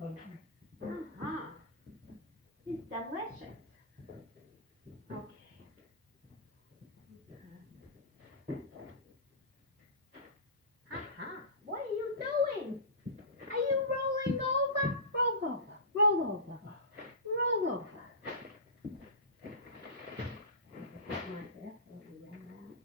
hungry. Uh-huh. It's delicious. Okay. Uh-huh. What are you doing? Are you rolling over? Roll over. Roll over. Roll over. Right there. So we roll down.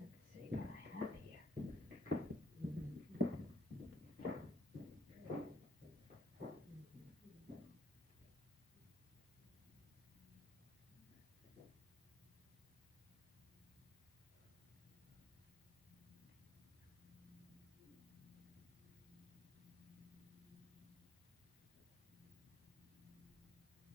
Let's see what I have here.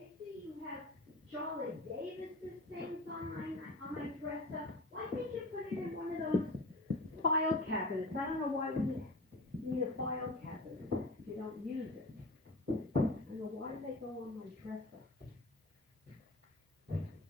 I see you have Charlotte Davis's things on my dresser. Why can't you put it in one of those file cabinets? I don't know why we need a file cabinet if you don't use it. I don't know why they go on my dresser.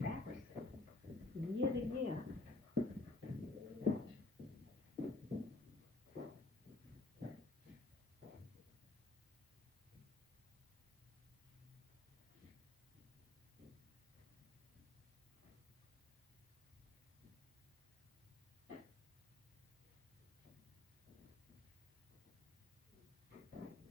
Embarrassing. From year to year.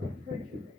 Refrigerator.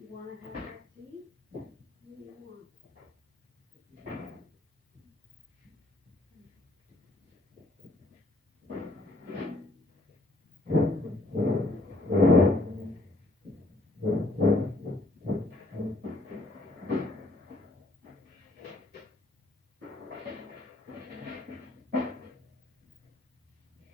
You wanna have that tea? What do you want?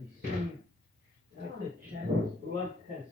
I see Dr. Chen's blood test.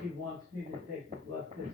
He wants me to take the blood test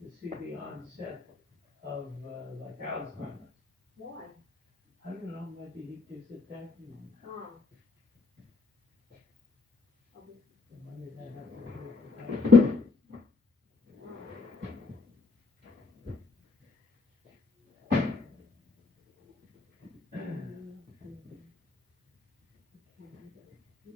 to see the onset of like Alzheimer's. Why? I don't know, maybe he gives it back to me. Oh. The money that has to go to the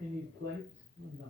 You need plates? Or no?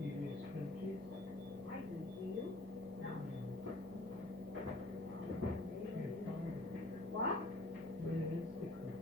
You use cream cheese? Can't find it. What? Where is the cream?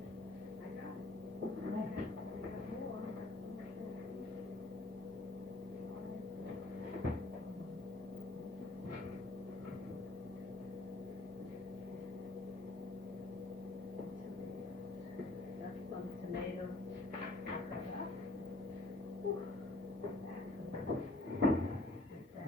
That's some tomatoes.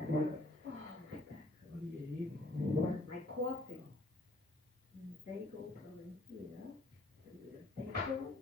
What do you eat? My coffee. Bagels over here. Bagel.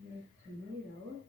There's tomatoes.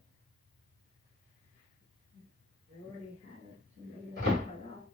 I already had a tomato cut up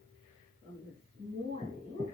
from this morning.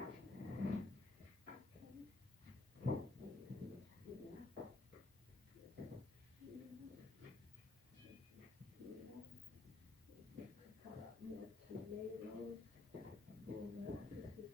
Cut up more tomatoes.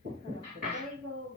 Cut up the bagel.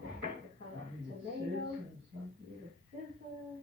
Cut up Maybe the tomatoes. scissors or something? Need a scissors.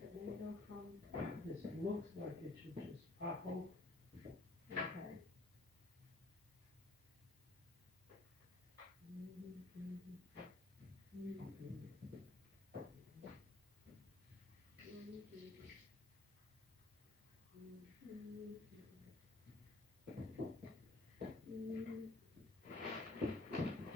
Tomato from, This looks like it should just pop open. okay.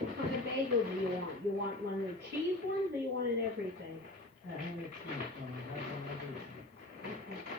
What kind of bagel do you want? You want one of the cheese ones or you wanted everything? I have a cheese on it, I don't know everything.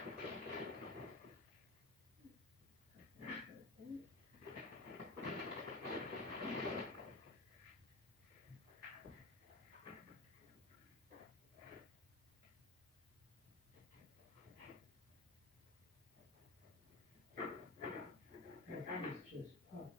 That is just puffs.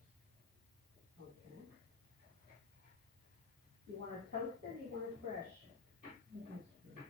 Okay. You want it toasted or you want it fresh? That's good.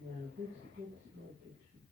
Now, this looks like it should,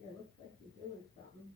Yeah, looks like you're doing something.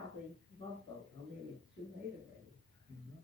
probably Love Boat, or maybe it's too late already. Mhm.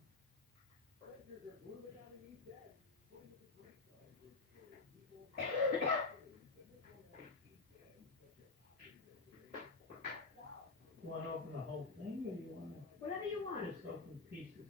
You wanna open the whole thing, or you wanna Whatever you want, just open pieces?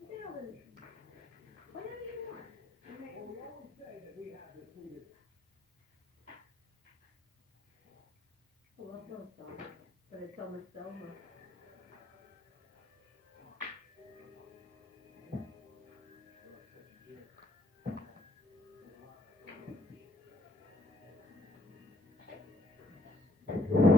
you can open, whatever you want. Okay. The Love Boat's on, but it's almost over.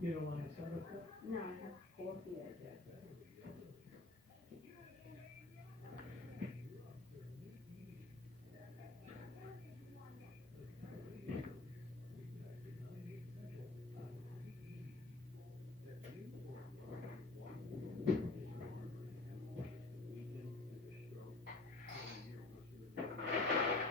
You don't want soda cup? No, I have coffee, I guess.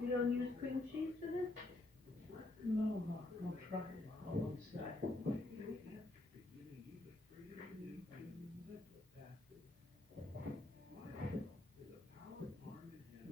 You don't use cream cheese for this? No, I'll try it, I'll one side.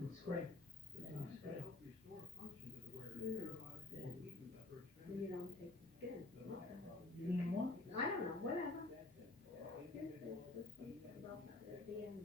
It's great, it's great. You don't take the skin. Okay. You didn't want? I don't know, whatever. This one's about at the end.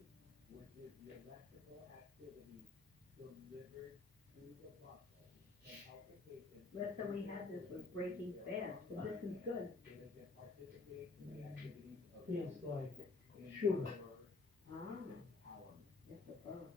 Last time we had this was Breaking Fast, but this is good. Tastes like sugar. Ah, it's the first.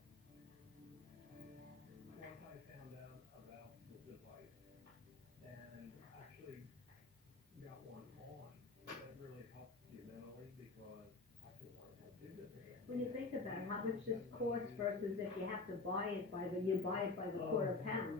When you think about it, how much this costs versus if you have to buy it by the quarter pound.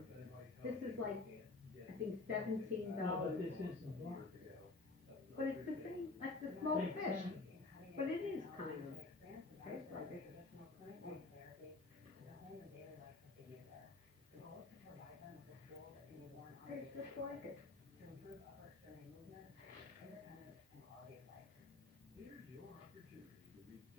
This is like, I think $17. No, but this isn't one. But it's the same, like the smoked Makes fish. sense. But it is kind of. Tastes like it. Tastes just like it.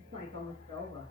It's like almost over.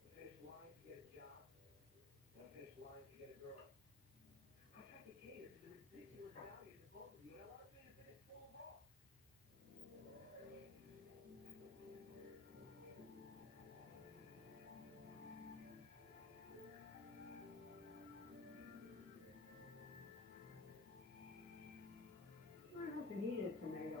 tomato.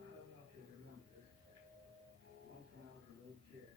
I don't know if you remember this. Once when I was a little kid,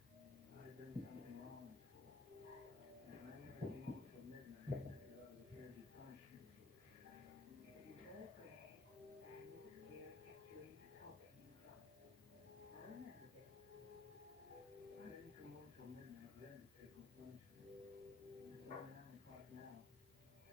I had done something wrong in school. And I never came home till midnight because I was afraid you'd punish me. But you got grade, and Mrs. Gear kept you into helping you from. I remember this. I didn't come home till midnight then to take my punishment. It's only 9 o'clock now,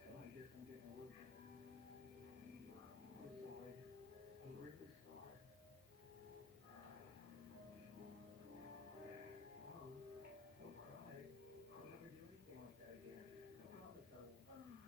so I guess I'm getting a little bit. I'm sorry. I'm really sorry. Mom, don't cry. I'll never do anything like that again. I promise I won't.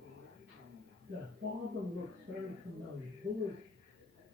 What are you crying about? The father looks very familiar. Who is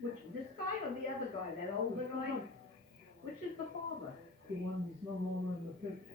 Which, this guy or the other guy, that older guy? Which is the father? the one who's no longer in the picture?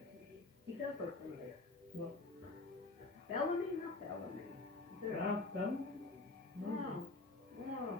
He does look familiar. Well, Bellamy, not Bellamy. Is there a- Ralph Bellamy? No. Oh, oh.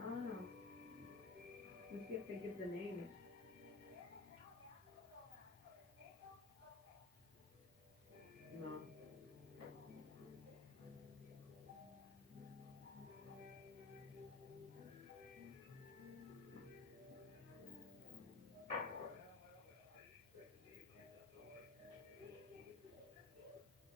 I don't know. Let's see if they give the names. No.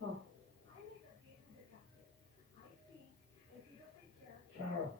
Oh, Charles.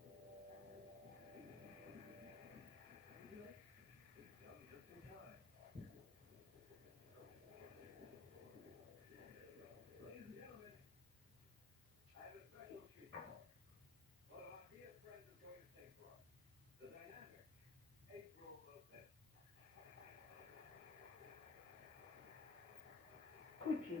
Gucci.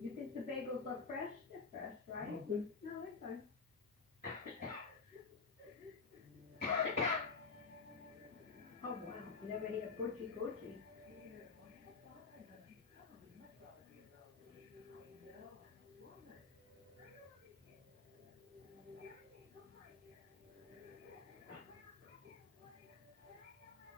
You think the bagels are fresh? They're fresh, right? Okay. No, they're fine. Oh, wow. Never hear Gucci Gucci.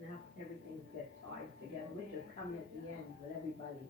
Now everything gets tied together. We just come at the end when everybody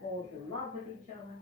falls in love with each other.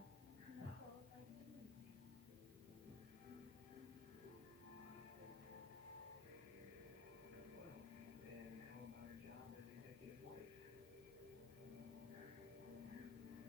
And how about a job as executive wife?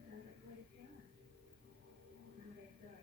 Sounds like quite a challenge. When do they start?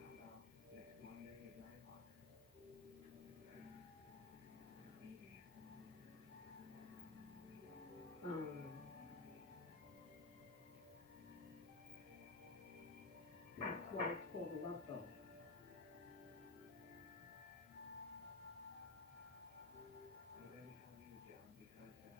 How about next Monday at 9 o'clock? That's why it's called a love boat. I'm going to tell you a job because, well,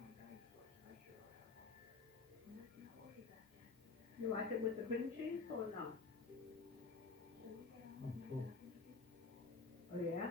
I'm dinosaurs, and I sure don't have one. Let's not worry about that. You like it with the cream cheese or no? I'm full. Oh, yeah?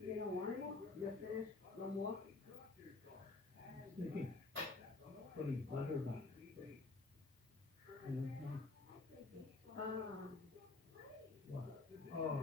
You don't want any more? You're finished? No more? Thinking, putting butter on it. Mhm. What? Oh.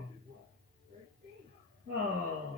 Oh.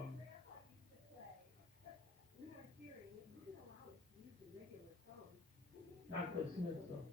Dr. Smithson.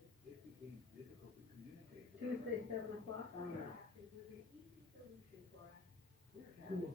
Tuesday, 7 o'clock? I don't know. Two.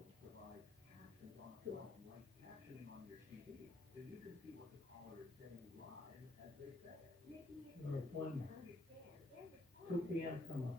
Your appointment. 2 p.m. tomorrow.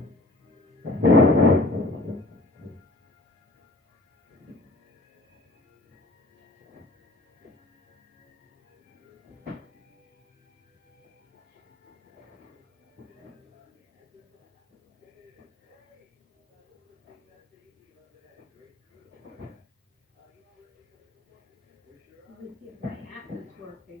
Let me see if my app is working.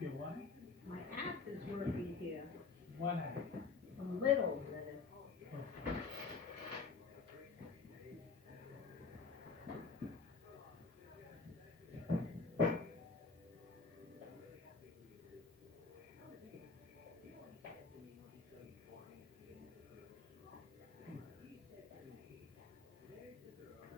You what? My app is working here. What happened? A little bit.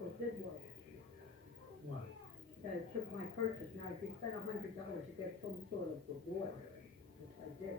It did work. What? I took my purchase. Now, if you spend $100, you get some sort of reward, which I did.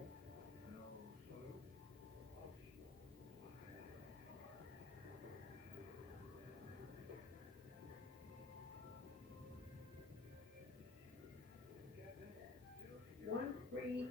One free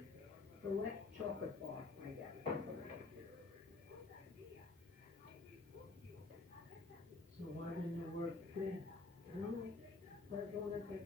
select chocolate bar I get. So why didn't it work there? I don't know. But it's only like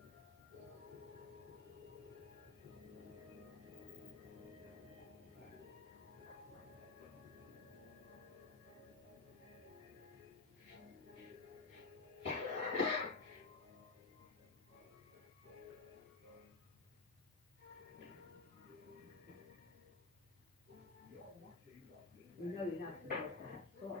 you know you're not supposed to have sauce.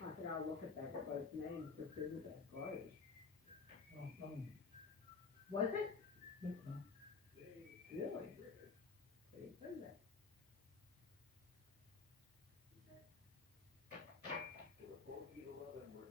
I said, I'll look at that guy's name to see who that guy is. Oh, Was it? yes, huh? Really? They said that.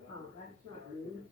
Oh, that's not news.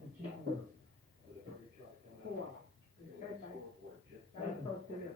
And she was 4. It says I'm supposed to do.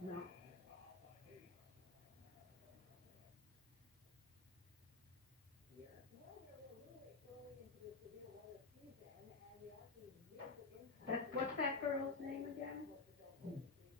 No.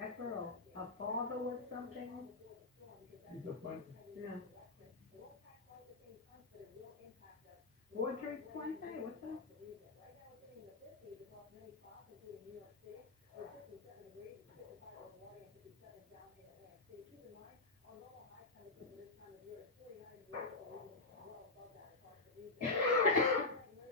Ecker, a father or something, He's a friend. yeah. Audrey Puente, what's that?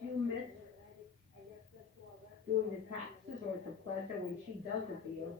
Do you miss doing the taxes, or it's a pleasure when she does it for you?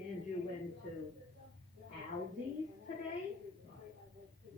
Andrew went to Aldi's today,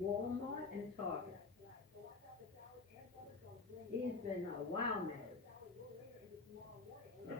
Walmart, and Target. He's been a wow man.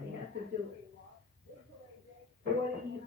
He has to do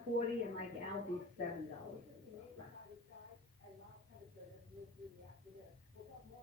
40, and like Aldi's $7.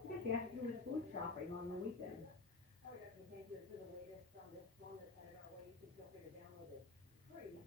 I guess he has to do his food shopping on the weekend.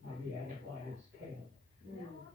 Maybe I had to buy his kale. Mm.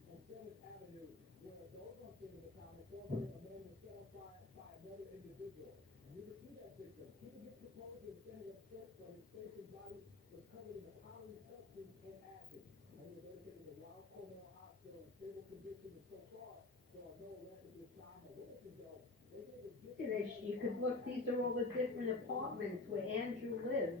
You could look, these are all the different apartments where Andrew lives,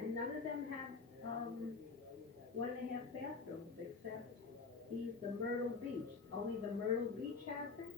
and none of them have, 1.5 bathrooms, except he's the Myrtle Beach. Only the Myrtle Beach has it,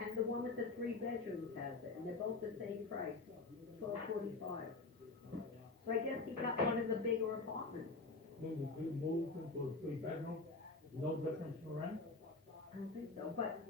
and the one with the 3 bedrooms has it, and they're both the same price, $12.45. So I guess he got one of the bigger apartments. Maybe we moved into a 3-bedroom, no difference in rent? I don't think so, but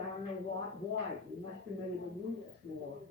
I don't know why. He must have made the roof smaller.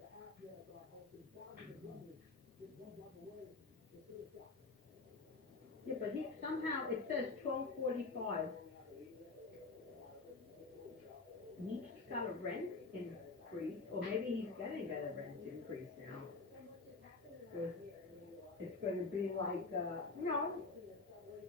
Yeah, but he somehow, it says $12.45. He just got a rent increase, or maybe he's gonna get a rent increase now. It's gonna be like, no,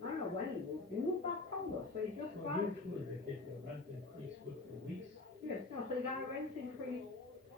I don't know when he moved. He moved October, so he just Well, got, usually they get the rent increase with the lease. yes, no, so he got a rent increase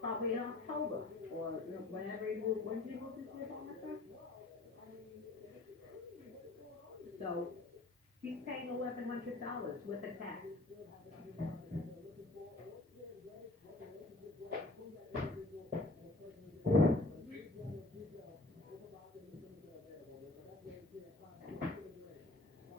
probably in October, or whenever he moved, when did he move into his apartment, sir? So, he's paying $1,100 with a tax.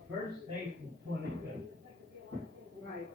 First day from 25th. Right.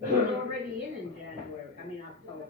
But it's already in January, October,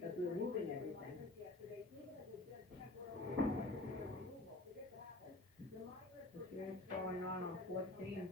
because we're moving everything. The hearing's going on 14.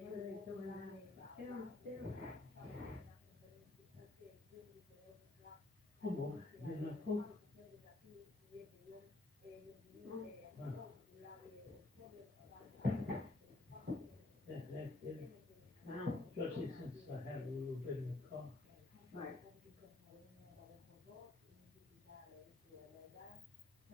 What are they doing now? Downstairs. Oh boy, you know,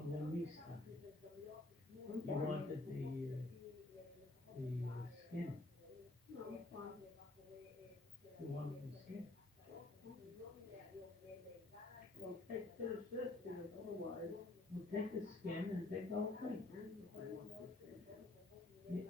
from the Mista. He wanted the skin. No, fine. He wanted the skin. Well, take this, because otherwise. We'll take the skin and take the whole thing. Yeah,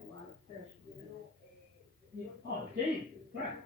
A lot of fish. yeah. Oh, gee, crap.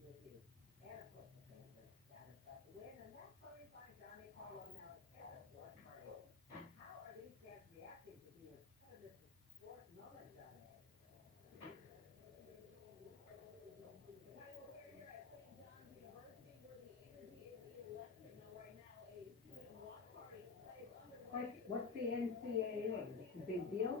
What's the NCAA? Big deal?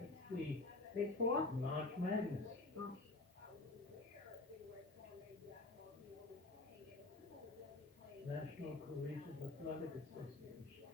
It's the Big four? March Madness. Oh. National Collegiate Athletic Association.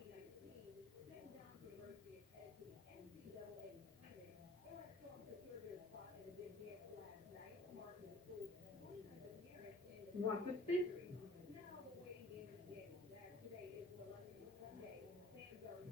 You want 50?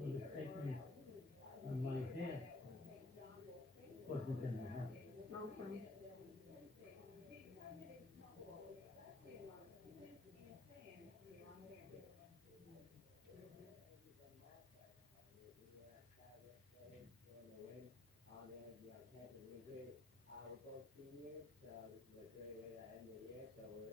Would have taken on my head. Wasn't gonna happen. Okay.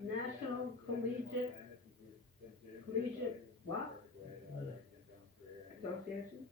National Collegiate what? Association?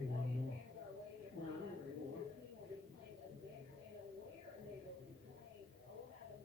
You want more? No, I don't really want.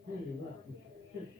Here you look. Shush.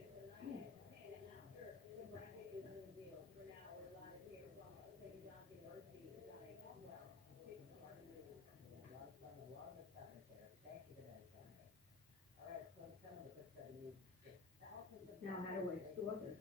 Now, how do I store this?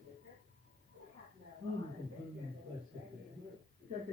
Oh, you can put it in plastic bag. Does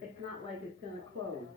it's not like it's gonna close.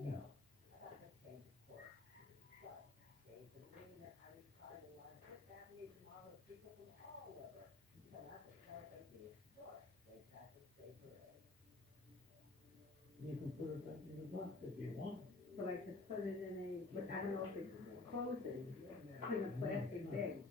No. You can put it back in the box if you want. But I could put it in but I don't know if it's closing, in a plastic bag.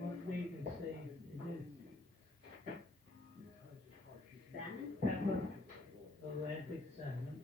What we can say it is Salmon? Atlantic salmon.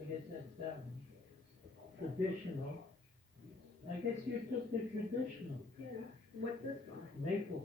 I guess that's salmon. Traditional. I guess you took the traditional. Yeah. What's this one? Maple.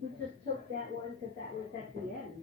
We just took that one because that was at the end.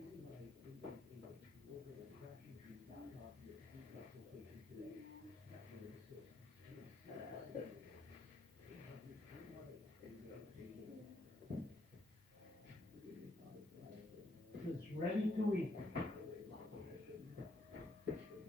It's ready to eat.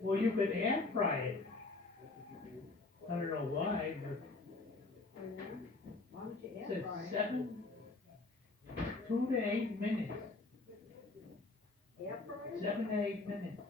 Well, you could air fry it. I don't know why, but Oh, yeah? Why don't you it air says fry it? 2 to 8 minutes. Air fry it? 7 to 8 minutes.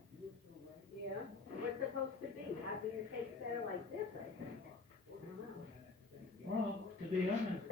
Yeah. What's it supposed to be? How do you take better like this, I think? I don't know. Well, to be honest,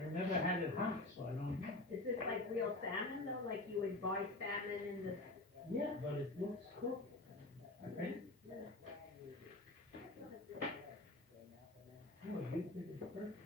I never had it hot, so I don't know. Is this like real salmon though? Like you would buy salmon in the... Yeah, but it looks cooked. Right? Oh, you did it perfect.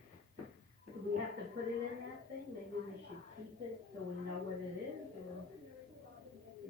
Do we have to put it in that thing? Maybe we should keep it so we know what it is, or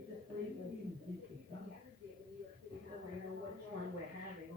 just leave it You can keep it up. so we know which one we're having?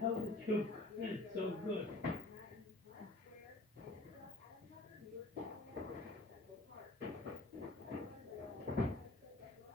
hell did you cut it so good?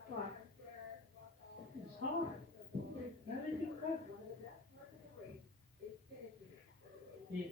What? It's hard. How did you cut it? Yeah.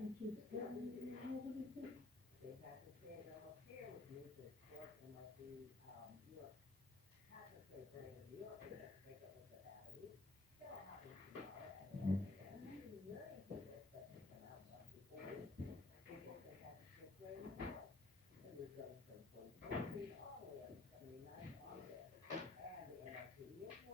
Did you get anything over the thing?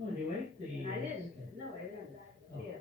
Oh, you ate the. I didn't, no, I didn't, Oh. yeah.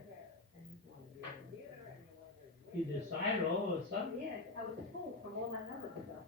You decided all of a sudden? Yeah, I was full from all that other stuff.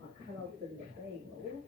I'll cut open the bagel.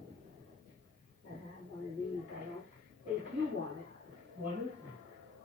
I have one of these, I don't, if you want it, What is it?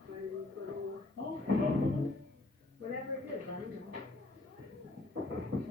one of these little, Oh, chocolate? whatever it is, I don't know.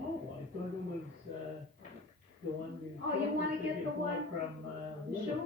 Oh, I thought it was, the one you. Oh, you wanna that get you the bought one- From, The Lidl. shoe?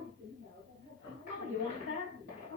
Oh, you want that?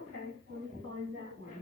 Okay, let me find that one.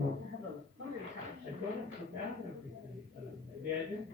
I have a lemon I touch. thought I took out everything, but maybe I didn't.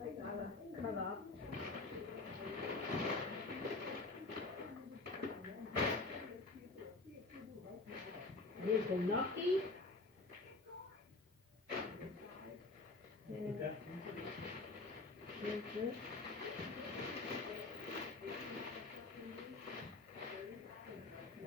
I gotta cut up. Here's the gnocchi. You got- Here's this.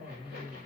oh, maybe.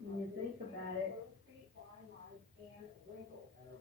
When you think about it,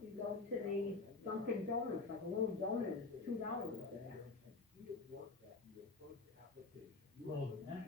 you go to the Dunkin' Donuts, like a little donut is $2 there. More than that.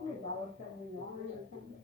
$1.79 or something.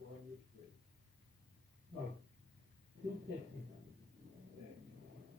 Oh, $2.50.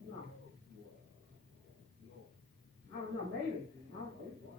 No. I don't know, maybe, I don't think so.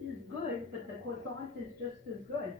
It's good, but the croissant is just as good.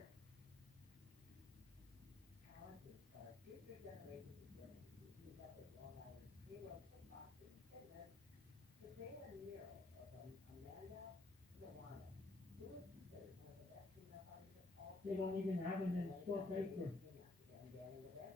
They don't even have it in Sport Bakery.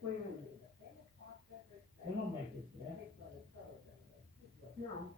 What do you mean? They don't make it there. No.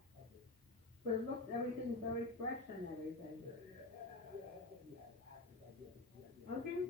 But it looks, everything's very fresh and everything. Okay?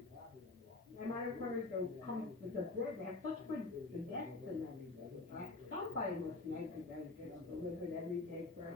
I might have heard they'll come with the bread, they have such good baguettes and everything. Somebody must make it, they just delivered every day fresh.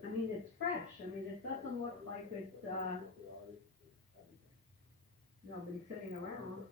I mean, it's fresh, I mean, it doesn't look like it's, nobody sitting around.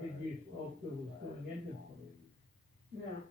Kid you spoke to was doing inventory. Yeah.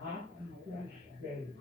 Hot and fresh days.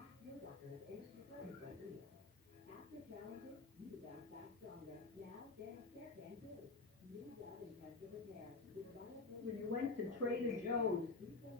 When you went to Trader Joe's,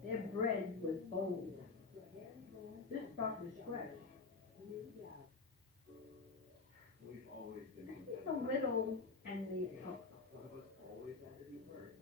their bread was old. This stuff is fresh. We've always been. I think the Little and the, One of us always had to be first.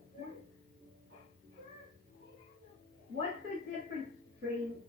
what's the difference between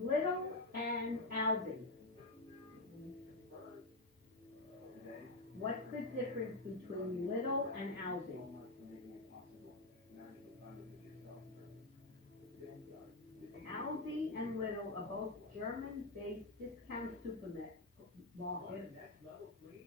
Little and Aldi? Today, What's the difference between Little and Aldi? so much for making it possible. Now you can find it with yourself first. Get started. Aldi and Little are both German-based discount supermarkets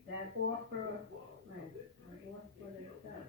that offer, wait, what's what it says?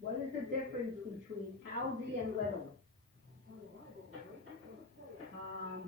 What is the difference between Aldi and Little?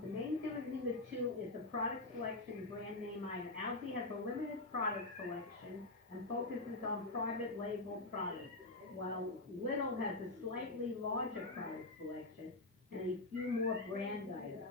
The main difference between the two is the product selection and brand name item. Aldi has a limited product selection and focuses on private label products, while Little has a slightly larger product selection and a few more brand items.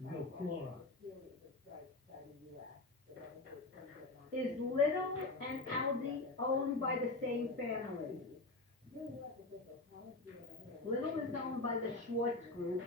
No Clorox. Is Little and Aldi owned by the same family? Little is owned by the Schwartz Group,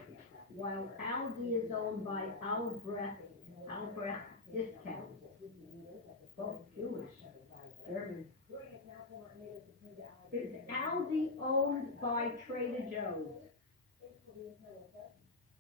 while Aldi is owned by Albrecht Discount. Both Jewish, German. Is Aldi owned by Trader Joe's?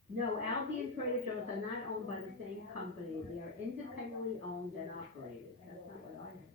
No, Aldi and Trader Joe's are not owned by the same company. They are independently owned and operated. That's not what I heard.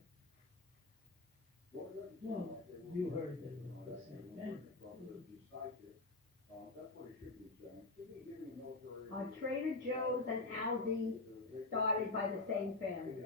Well, you heard that it was the same thing. Trader Joe's and Aldi started by the same family.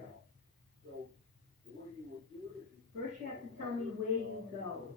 First you have to tell me where you go.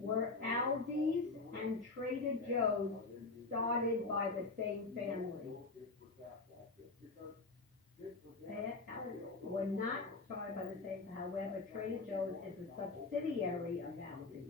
Were Aldi's and Trader Joe's started by the same family? Were not started by the same, however, Trader Joe's is a subsidiary of Aldi.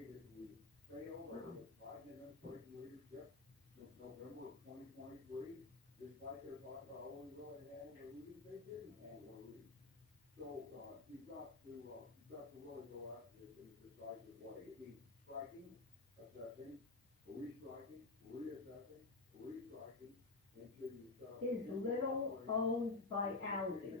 Is Little owned by Aldi?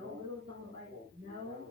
No, Little's owned by, no.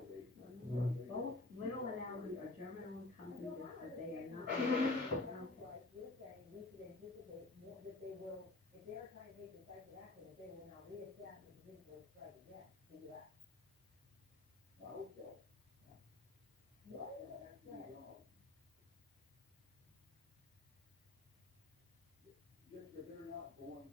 Both Little and Aldi are German-owned companies, but they are not.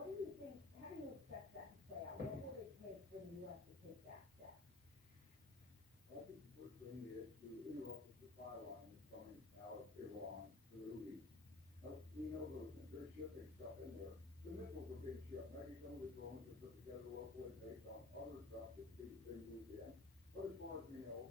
what do you think, how do you expect that to play out? What will it take for the US to take that step? I think the first thing is to interrupt the supply line that's coming out of Iran to the Middle East. We know they're shipping stuff in there. The missiles are being shipped. Maybe some of the drones are put together locally based on other stuff that's being moved in. But as far as we know,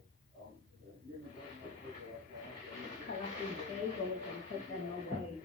the human government for the electronics Collecting bagels and put them away.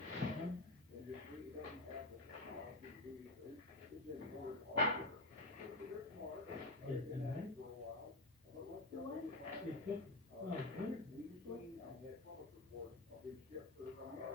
industry doesn't have the technology to do these things. It's just very hard. They're smart. They've been at it for a while. But let's go. It took, oh, good. We've seen on the public reports of these ships that are coming out.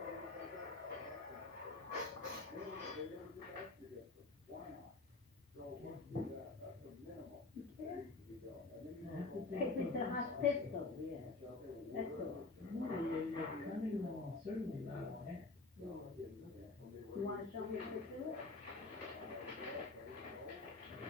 They never get back to this, but why not? So let's do that. That's the minimum that needs to be done. And then you Have to be- If it's a hospital, yeah, that's all. No, you're cutting them certainly not in half. You wanna show me how to do it?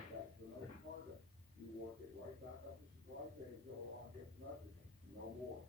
That's the next part of it. You work it right back up the supply chain until Iran gets nothing, no more.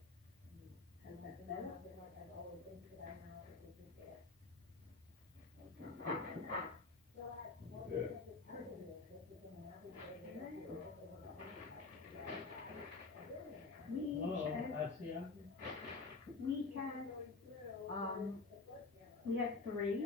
And that's better. Oh, I see, We had, we had three.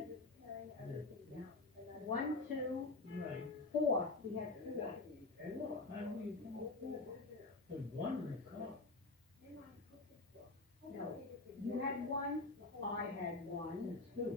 One, two, right. four, we had four. How do we, there's one in the car. No, you had one, I had one, It's two.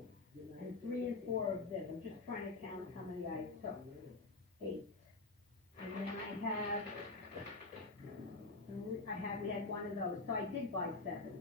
and three and four of them. I'm just trying to count how many I took. 8. And then we had one of those, so I did buy 7.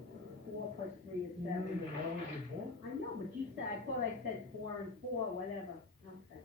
4 plus 3 is You don't 7. even know what you bought? I know, but you said, I thought I said 4 and 4, whatever. Okay.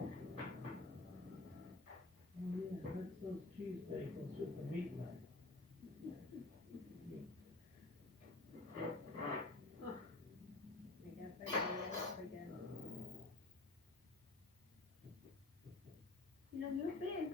Oh, yeah, that's those cheese bagels with the meat knife. I guess I got it up again. You know, you're big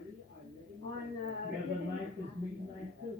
on, The other knife is meat knife too.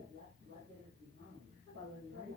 Well, then,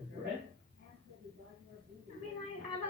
The bread? I mean, I have a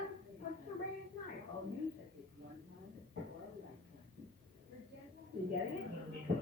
serrated knife, I'll use it. You getting it? In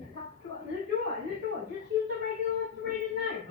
the top drawer, in the drawer, just use a regular serrated knife.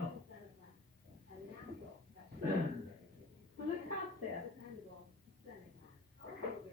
On the top there.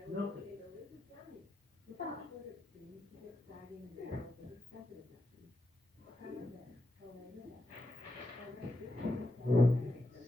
No.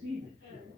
See the chips.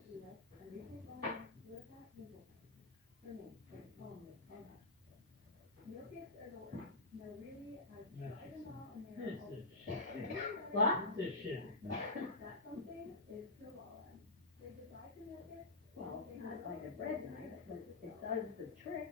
This is shit. What? This is shit. Well, not like a bread knife, but it does the trick.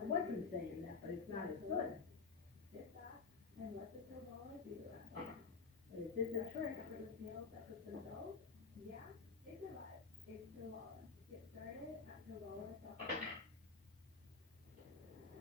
I wasn't saying that, but it's not as good. But it did the trick.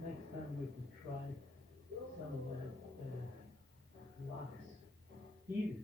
Next time we could try some of that, lox heated.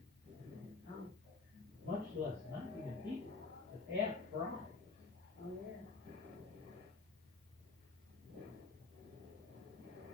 Much less, not even heated, but air fried. Oh, yeah.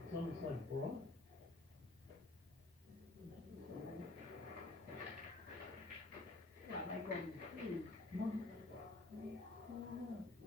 It's almost like broth. Well, I like going to seeds.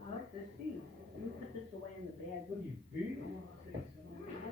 I like the seeds. You put this away in the bag. What do you breathe? I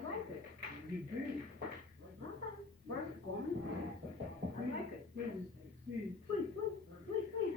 like it. You breathe. First one. I like it. Please. Sweet, sweet, sweet, sweet.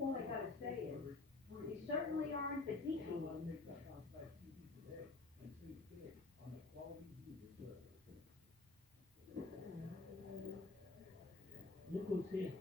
All I gotta say is, you certainly aren't the teacher. Look who's here.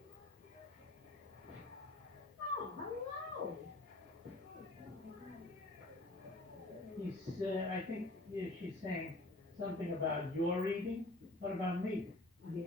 Oh, hello. I think she's saying something about your eating. What about me? Yeah.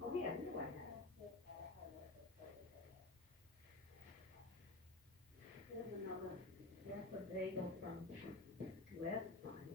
Oh, yeah, we do like that. still from last time.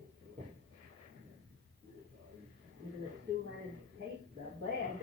Even the stew had taste that bad.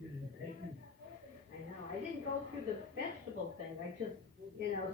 You didn't take it? I know, I didn't go through the vegetable thing, I just,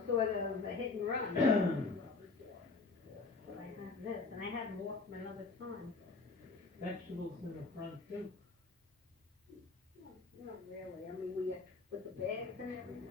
sort of a hit and run. But I had this, and I hadn't walked my other time. Vegetables in the front too. Not really, I mean, we put the bags and everything.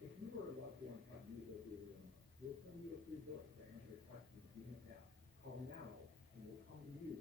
If you were a loved one on music, we'll send you a free book to answer questions you may have. Call now, and we'll come to you,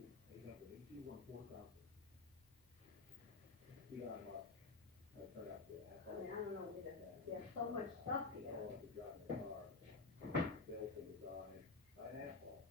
800-821-4000. We are, start out there. I mean, I don't know, there's so much stuff here. All of the driving the car, built and designed by an asphalt.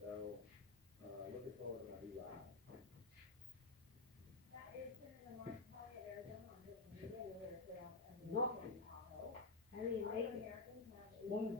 So, looking forward to my new ride. No. How do you make it? One,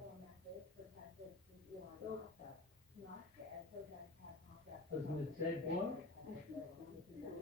doesn't it say boil?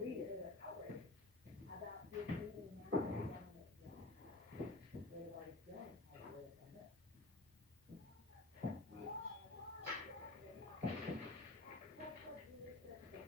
Read it.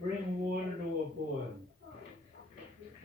Bring water to a boil.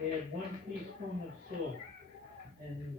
Add 1 teaspoon of salt and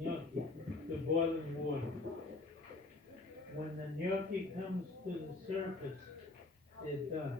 gnocchi to boiling water. When the gnocchi comes to the surface, they're done.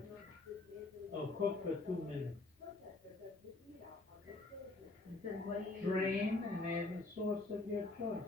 Oh, cook for 2 minutes. It says, what do you? Drain and add the sauce of your choice.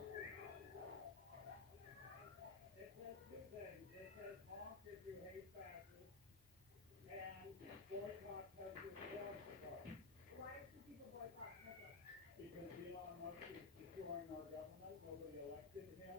Because Elon Musk is destroying our government, nobody elected him.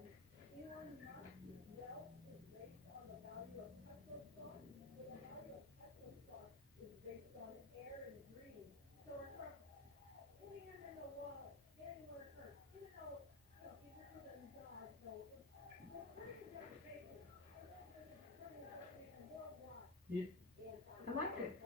I like it.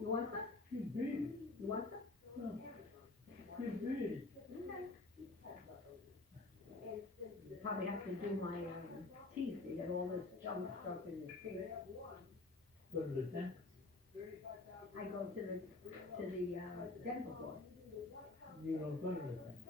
You want some? You beat You want some? You beat Okay. Probably have to do my, teeth, you get all this junk stuff in your teeth. Go to the dentist. I go to the, dental board, You don't go to the dentist.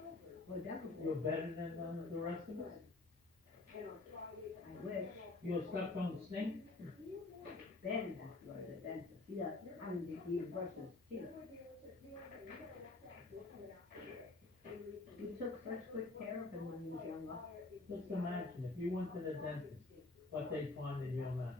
or dental You're board, better than the rest of us. I wish. Your stuff don't stink. Ben has to go to the dentist, he brushes teeth. You took such good care of him when he was younger. Just imagine if you went to the dentist, what they find in your mouth.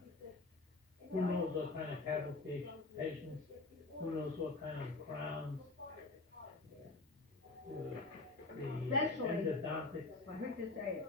Who knows what kind of cavity patients, who knows what kind of crowns, the Especially- endodontics. I heard you say it,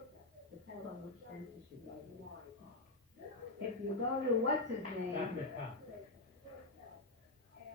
depends on which dentist you go to. If you go to, what's his name? Dr. Cox.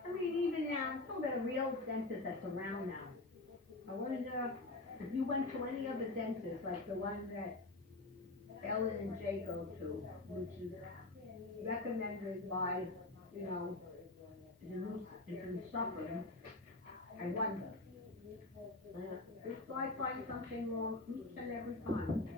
I mean, even now, I'm talking about a real dentist that's around now. I wonder if you went to any other dentist, like the one that Ellen and Jay go to, which is recommended by, if you're suffering, I wonder. This guy finds something wrong each and every time,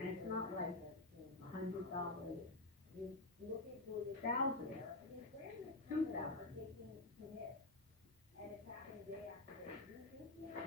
and it's not like $100, thousands, 2,000.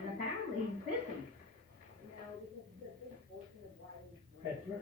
And apparently he's busy. That's right.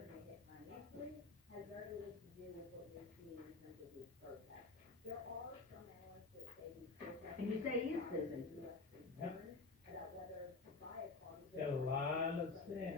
And you say he is busy. Yep. Got a lot of staff.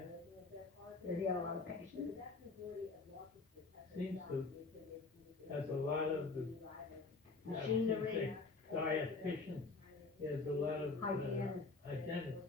Does he have a lot of patience? Seems to. Has a lot of the Machinery. dietitians. He has a lot of Hygienists. hygienists.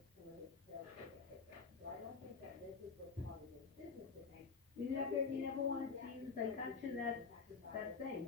You never wanted to use, I got you that thing.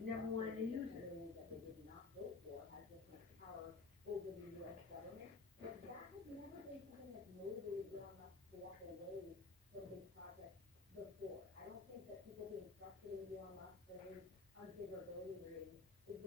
You never wanted to use it.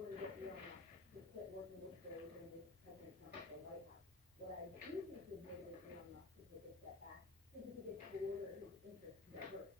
order to get Elon Musk to quit working with those and with President Trump at the White House. What I do think would motivate Elon Musk to take a step back is if he gets bored or his interests divert.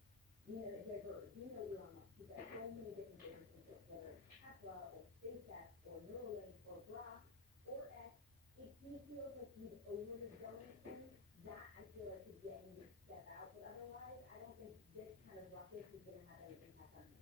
Diverge. Elon Musk, he's got so many different business interests, whether it's Tesla or SpaceX or Neuralink or Grok or X. If he feels like he's overdeveloping things, that I feel like could get him to step out. But otherwise, I don't think this kind of ruckus is going to have any impact on him.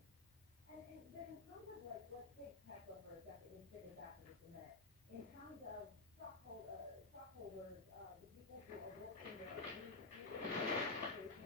And then in terms of like, let's take Tesla for a second and figure it out for just a minute. In terms of stockholders, the people who are working there,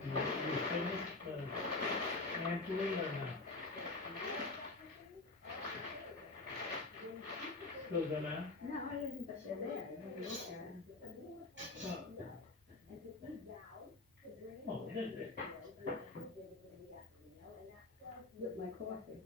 You finished, Anthony or not? Still gonna? no, I didn't, but they're there. You can look at them. Oh, it is it. With my coffee.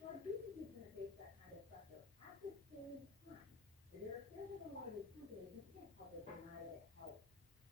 So I do think he's gonna face that kind of pressure. At the same time, if you're a shareholder in one of these companies, you can't publicly deny that it helps,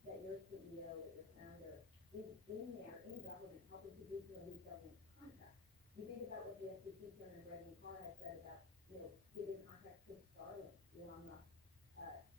that your CEO, that your founder is in there, in government, helping to do some of these government contracts. You think about what the SEC Chairman Brendan Carr has said about, giving contracts to Starlink, Elon Musk,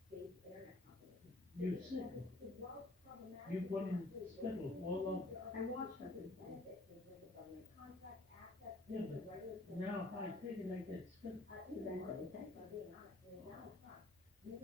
space internet company. You sick. It's well problematic. You put in spittle all over. I watched everything. Benefits in terms of government contracts, access to Yeah, but regulatory. now if I take it, I get spittle. Even Mark, if I'm being honest, I mean, Donald Trump.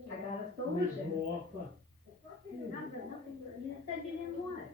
I got a With solution. more for, Nothing, you said you didn't want it.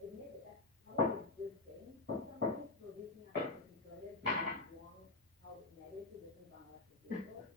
Admit it, that's probably a good thing for somebody for reaching out to conservatives who have long held negative positions on electric vehicles.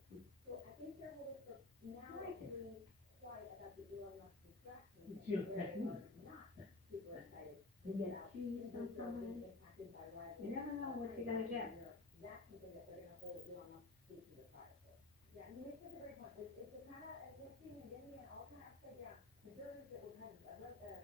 So I think shareholders are now actually quiet about the Elon Musk distraction. it's your technique. Not super excited to get out. Cheese from somewhere. Impacted by rising. You never know what you're gonna get. That's something that they're gonna hold Elon Musk feet to the fire for. Yeah, you make such a great point. It's a kind of, we're seeing in India all kind of upside down. Conservatives that were kind of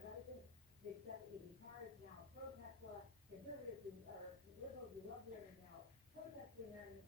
reticent, they said EV cars, now pro-Tesla. Conservatives who are liberals who love them are now protesting them,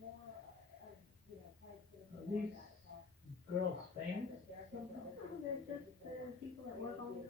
more, trying to get Are these girls famous? They're just people that work on the,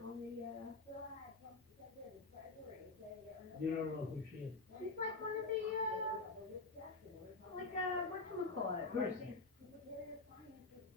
You don't know who she is. she's like one of the, whatchamacallit. Person.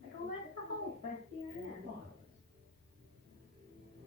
Like Alexa Holt by CNN.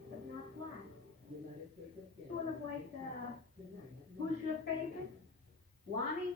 But not black. Sort of like, who's your favorite? Lonnie?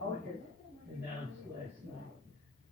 Oh, it is. Announced last night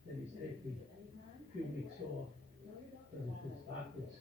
that he's taking a few weeks off because of his doctor's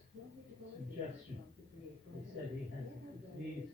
suggestion. They said he has a disease,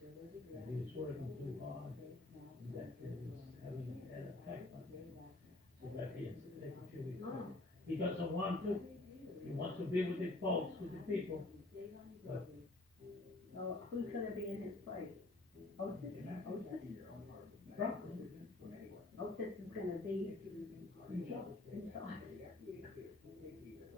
that he was working too hard, and that it was having an effect on him. So that he has to take a few weeks off. He doesn't want to. He wants to be with the folks, with the people. But Oh, who's gonna be in his place? Otis? Trump, Otis is gonna be in charge. in charge.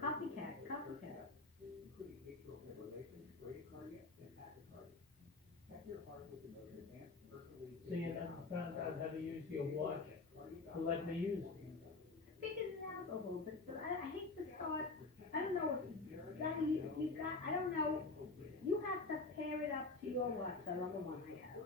Copycat. See, and I found out how to use your watch to let me use it. Figured it out a little bit, but I hate to start, I don't know if you got, I don't know, you have to pair it up to your watch, that other one I have.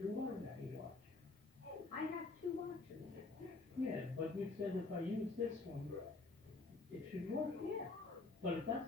You want to watch. I have two watches. Yeah, but you said if I use this one, it should work. Yeah. But it doesn't.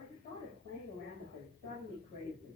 I started playing around with it, it's driving me crazy.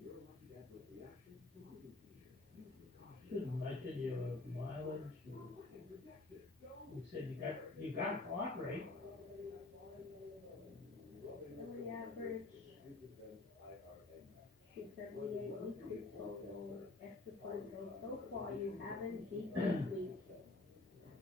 Should measure your mileage. You said you got heart rate. Daily average, 278 weekly total, exercise goal. So far you haven't beat this week.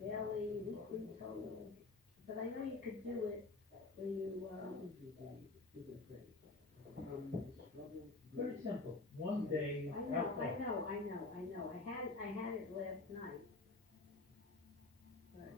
Daily, weekly total, but I know you could do it when you, Very simple. One day, I know. I had it last night. But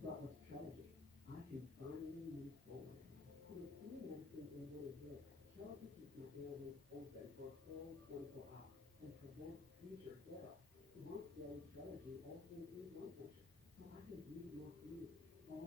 What was tragic, I can finally move forward. So the financing is really good. Charity keeps my airways open for a full 24 hours and prevent future flare-ups. Once daily strategy also includes lung function, so I can breathe more freely. All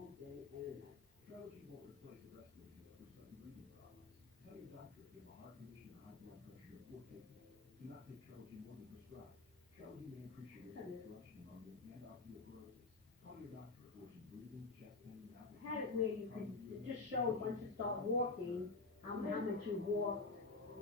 Trelegy won't replace the rest of your prescribed breathing products. Tell your doctor if you have a heart condition or high blood pressure or kidneys. Do not take Trelegy more than prescribed. Trelegy may increase your risk of thrush, pneumonia, and osteoporosis. Call your doctor if worsen breathing, chest pain, I had it where you could, it just showed once you start walking, how much you walked,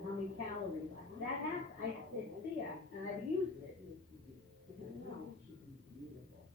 how many calories. That app, it's there, and I've used it. I don't know.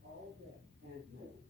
All day and night.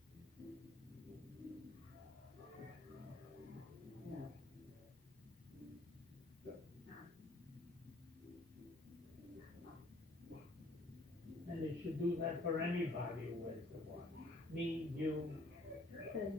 And it should do that for anybody who wears the watch. Me, you, It says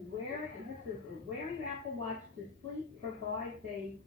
wearing your Apple Watch to sleep provides a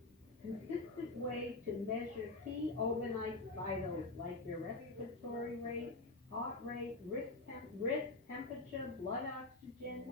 consistent way to measure key overnight vitals like your respiratory rate, heart rate, wrist temperature, blood oxygen,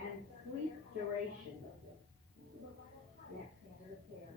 and sleep duration. Next. I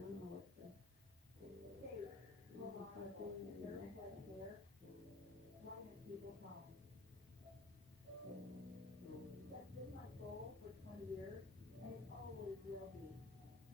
don't know what's this. That's been my goal for 20 years, and it always will be.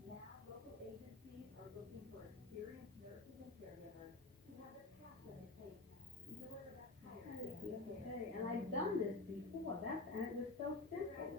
Now, local agencies are looking for experienced nurses and caregivers who have the passion it takes to deliver that kind of care. Okay, and I've done this before, and it was so simple.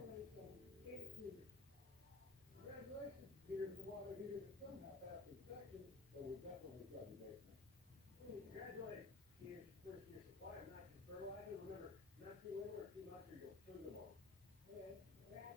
Congratulations, here's the water heater that's done half inspection, so we'll definitely try the basement. Congratulations. Here's first year supply of nitrogen fertilizer. Remember, not too little or too much or you'll kill them all.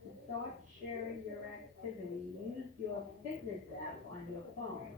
To start sharing your activity, use your fitness app on your phone.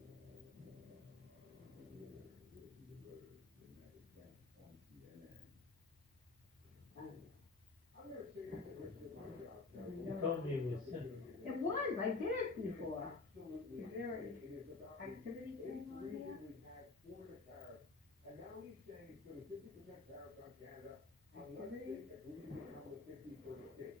I've never seen anything like this on the job. you told me it was simple. It was, I did it before. Absolutely. Is there an It is about activity thing on here? we had for the tariffs, and now he's saying he's putting 50% tariffs on Canada, unless they agree to become the 50 for the state.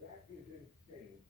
That is insane.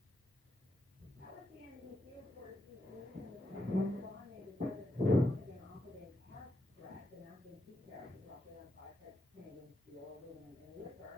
Alexander, he feels for his situation with the bond neighbors, whether it's again offered a tariff threat, announcing two tariffs roughly on 5 types of Canadian steel, aluminum, and liquor.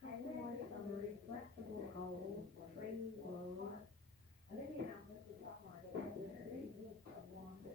And then More summary, flexible goals, training goals. And then the announcement to the stock market, and there's 3 weeks of long. The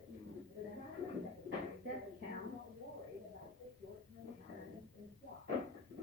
Treasury Secretary Step said count. he's not worried about the short-term patterns in swaps.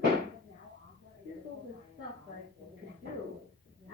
But now offer a Here's all this stuff I could do.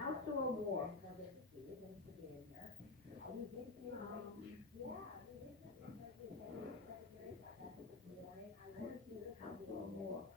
Outdoor walk. We did see it yeah, we did see the Secretary got that this morning. I went to the Outdoor walk.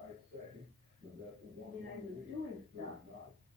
I say, that the I mean, I was doing stuff.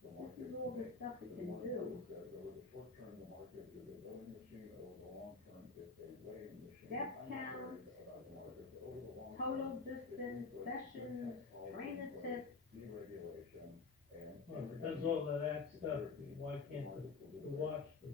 This is all the stuff it can do. says over the short term, the market is a willing machine, over the long term, it's a weighing machine. Step I'm not count, worried about the market, but over the long term, total distance, sessions, trainer tips. deregulation, and. Well, if it does all of that stuff, why can't the watch do?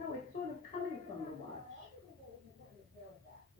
No, it's sort of coming from the watch.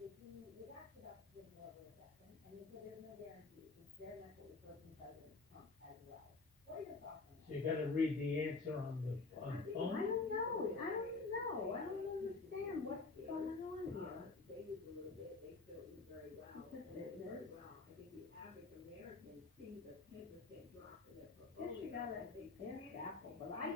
We asked about the signal of a recession, and he said there's no guarantees. It's very much what we heard from President Trump as well. What are your thoughts on So that? you gotta read the answer on the I phone? don't know. I don't understand what's going on here. They use a little bit, they still eat very well. It's a fitness. Well, I think the average American sees a 10% drop in their Guess portfolio. you gotta ask Apple, but I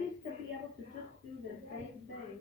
used to be able to just do the same thing.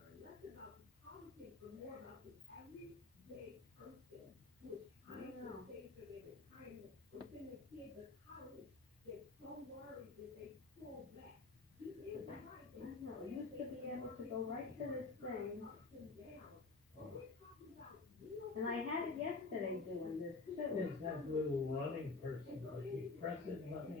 Less about the politics, but more about the everyday person who is trying to know. save for their retirement, who send their kids to college. They're so worried that they pull back. He is right. I don't know. I used to be able to go right to this thing, Ups and downs. But we're talking about real. and I had it yesterday doing this too. There's that little running person, like you press it, nothing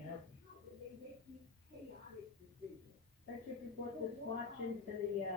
happens. They make these chaotic decisions. Bet you if you brought this watch into the,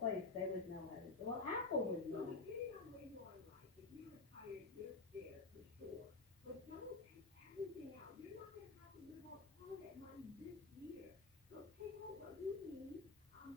place, they would know how to, well, Apple would So know. depending on where you are in life, if you're retired, you're scared for sure. But don't take everything out. You're not gonna have to live off all that money this year. So take out what you need.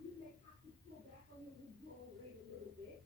You may have to pull back on your withdrawal rate a little bit.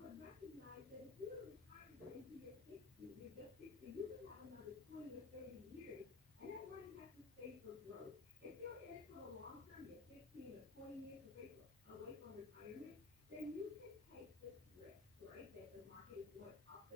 But recognize that if you're retired into your 60s, you're just 60, you can have another 20 or 30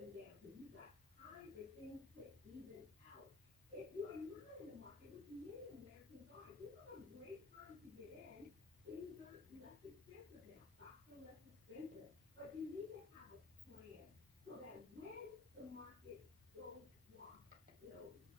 and down, because you got time for things to even out. If you are not in the market, which many Americans are, this is a great time to get in. Things are less expensive now, stocks are less expensive, but you need to have a plan so that when the market goes wild,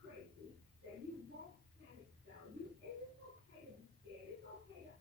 crazy, that you won't panic sell. And it's okay to be scared. It's okay to,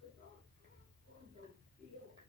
but don't act on those feelings,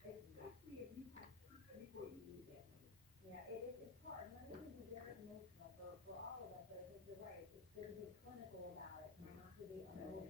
especially if you have time before you need that money. Yeah, it's hard, money can be very emotional for all of us, but I think you're right, it's good to be clinical about it, not to be emotional,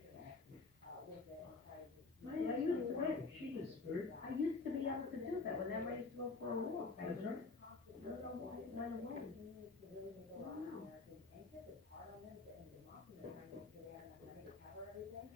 with it, and try to just. I used to, She was spirit. I used to be able to do that when I'm ready to go for a walk. I That's would, right. I don't know why it went away. Continues to really make a lot of Americans anxious, it's hard on them at the end of the month, and they're trying to make sure they have enough money to cover everything.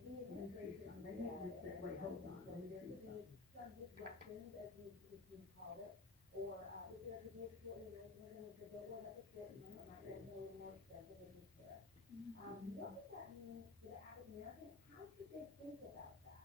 The administration, Maybe it's this way, hold on, let me there see could be some disruptions, as we've called it, or, there could be a short, we're gonna make sure they'll let the short, it might be a little more expensive as you said. What does that mean for the average American? How should they think about that?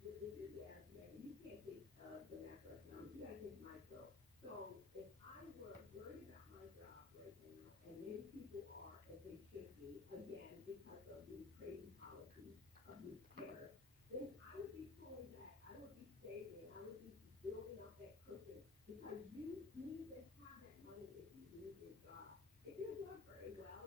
With enthusiasm, you can't take the macroeconomics, you gotta take micro. So if I were worried about my job right now, and many people are, as they should be, again, because of these crazy policies of these tariffs, then I would be pulling back, I would be saving, I would be building up that cushion, because you need to have that money if you lose your job. If you're doing very well,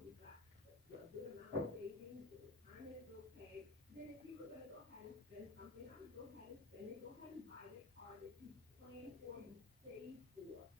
you've got a good amount of savings, your retirement is okay, then if you were gonna go ahead and spend something, I would go ahead and spend it, go ahead and buy that car that you planned for, you saved for.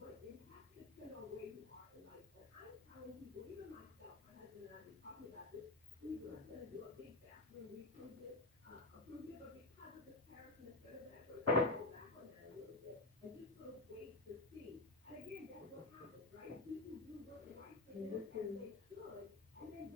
But you have to know where you are in life. But I'm telling people, even myself, my husband and I were talking about this, we were gonna do a big bathroom approved it, but because of the tariffs and the federal that, we're gonna go back on that a little bit, and just sort of wait to see. And again, that's what happens, right? People do what the right thing is, as they should, and then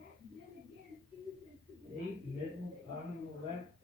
again, feeds into the. Eight, middle, bottom left,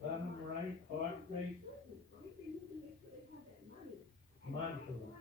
bottom right, heart rate, module.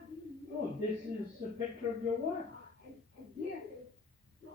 Oh, this is a picture of your watch. Yeah.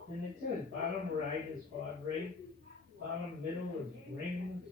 And it says bottom right is heart rate, bottom middle is rings,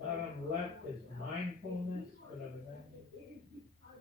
bottom left is mindfulness, whatever that is.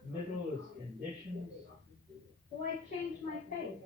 Middle is conditions. Well, I changed my face.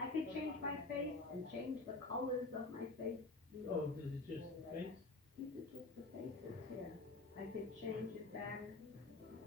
I could change my face and change the colors of my face. Oh, is it just the face? These are just the faces here. I could change it back.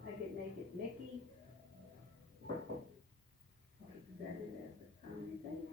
I could make it Mickey. Set it as a tiny face.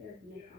There's Mickey.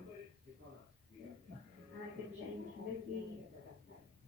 And I could change Mickey to,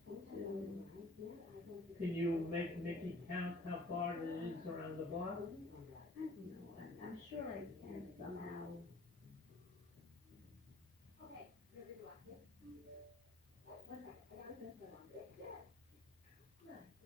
Can you make Mickey count how far it is around the block? I don't know, I'm sure I can somehow. Okay, ready to watch it? One second, I gotta finish my laundry. Yes.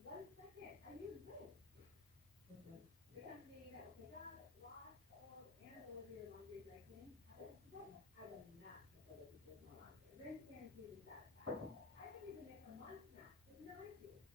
1 second, I use this. The company that will take on, wash, and deliver your laundry dry cleaning. I will not prefer to do my laundry. Rinse guarantee is satisfied. I've been using it for months now, with no issues.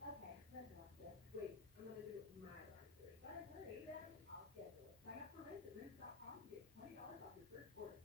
Okay, let's watch this. Wait, I'm gonna do my laundry. But hurry, then I'll schedule it. Sign up for Rinse at rinse.com to get $20 off your first order.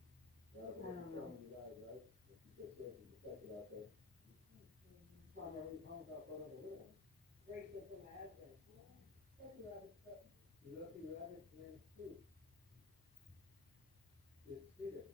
Great, good for my husband. Thank you, Robert. Lucky rabbit and fruit. It's sweeter.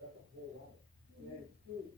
That's a whole lot. And fruit.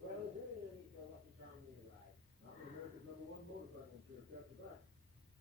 Well, there's really no need for a Lucky Charm in your ride. I'm America's #1 motorcycle insurance after that.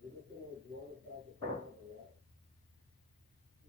We're just gonna withdraw the fact that we're over that.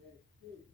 And it's fruit.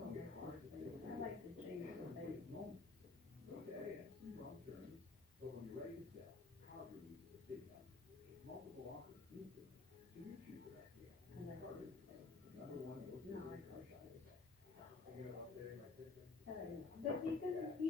I like to change the face. Okay, that's some wrong turns, but when you're ready to sell, Carver is a big number. Multiple offers instantly, so you choose the best deal. Carver is #1 No, I motorcycle. Thinking about updating my kitchen. But you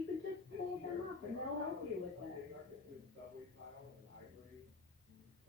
could just pull them up and they'll help you with that. Updating our kitchen, subway tile and ivory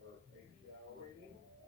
or eggshell.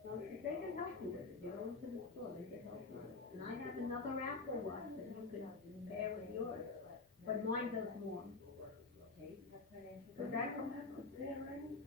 Well, they can help you with it. You go into the store, they can help you with it. And I have another Apple Watch that you can pair with yours, but mine does more. Could that come up there, right?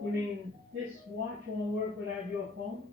You mean this watch won't work without your phone?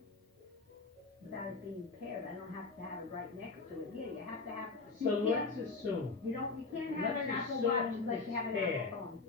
Without it being paired, I don't have to have it right next to it. Yeah, you have to have, So you can't, let's assume, you can't have let's an Apple Watch assume unless it's you have an paired. Apple phone.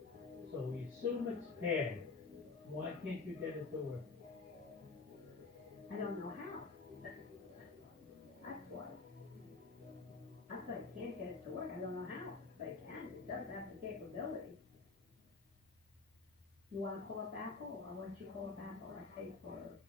so we assume it's paired. Why can't you get it to work? I don't know how. That's why. That's why I can't get it to work. I don't know how, but it can. It does have the capability. You wanna call up Apple, or once you call up Apple, I pay for it.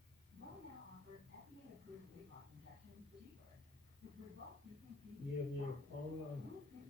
You have your phone on,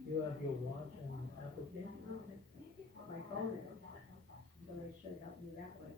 you have your watch on Apple Pay? My phone is, so they should help me that way.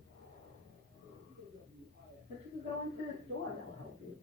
But you can go into the store, they'll help you.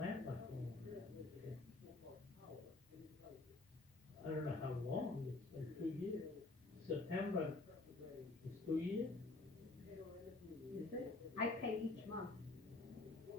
I have my phone on Apple Pay. I don't know how long, it's like 2 years. September is 2 years? Is it? I pay each month.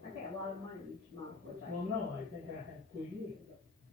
I pay a lot of money each month, which I. Well, no, I think I have 2 years.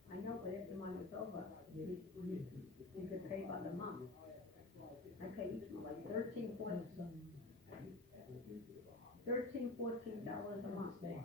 I know, but if the money's over, you could pay by the month. I pay each month, like $13, $14 a month. Okay.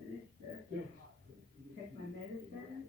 Finish this, take my medicine,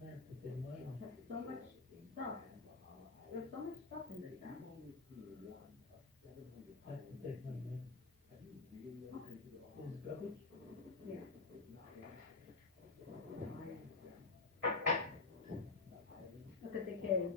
I have to pay mine. have so much stuff. There's so much stuff in this house. I have to take my medicine. Is garbage? Yeah. Look at the kid.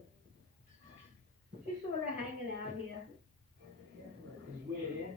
She's sort of hanging out here. Is weird, yeah?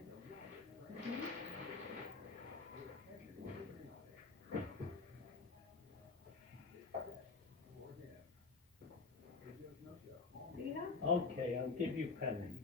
Rita? Okay, I'll give you penny.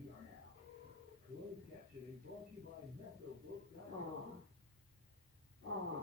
Aw. Aw.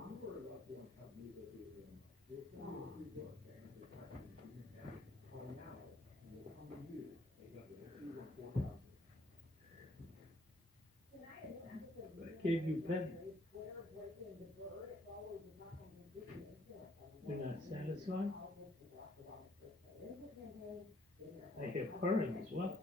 Gave you penny. You're not satisfied? I hear purring as well.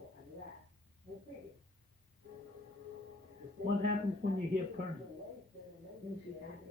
What happens when you hear purring? And she's happy.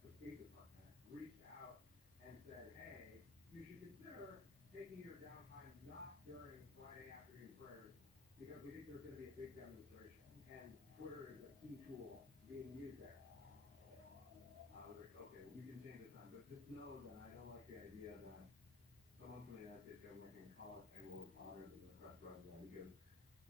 The State Department reached out and said, hey, you should consider taking your downtime not during Friday afternoon prayers, because we think there's gonna be a big demonstration, and Twitter is a key tool being used there. I was like, okay, well, we can change the time, but just know that I don't like the idea that someone from the United States government can call us and will honor the press president, because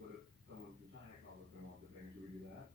what if someone from China calls us and wants to think, should we do that?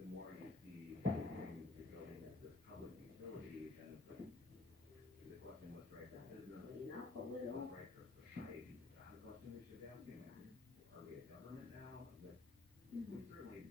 The more you see things you're building as this public utility, and it's like, the question was right for business, Enough a little. what's right for society, is that a question we should ask him? Are we a government now? Like, we certainly.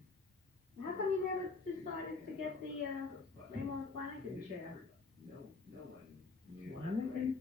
How come you never decided to get the, Raymond Flanagan chair? No one knew. Flanagan?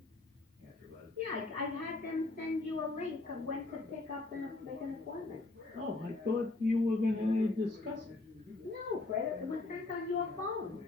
Answer was. Yeah, I had them send you a link of when to pick up and make an appointment. Oh, I thought you were gonna discuss it. No, Fred, it was sent on your phone.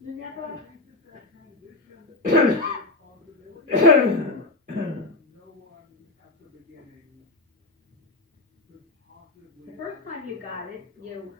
You never, No one at the beginning could possibly. the first time you got it, you,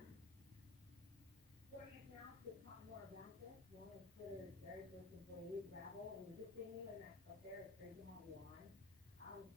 Joining us now to talk more about this, one of Twitter's very first employees, Gravel, and we're just seeing you and that's up there, it's great to have you on.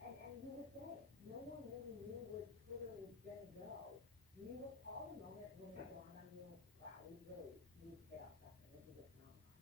And you were saying, no one really knew where Twitter was gonna go. Do you recall the moment when it dawned on you, wow, we really need to get off that, this is a phenomenon?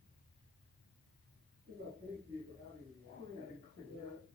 Well, thank you for having me on.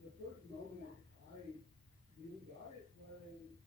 The first moment I really got it was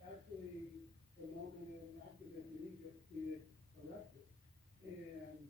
actually the moment an activist in Egypt was arrested. And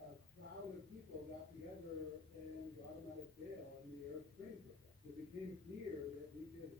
a crowd of people got together and got him out of jail in the Arab Spring protest. It became clear that we could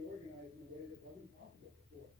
organize in a way that wasn't possible before.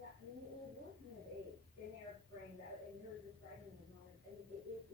Yeah, I mean, it was really kind of in Arab Spring, and you're describing those moments, and did it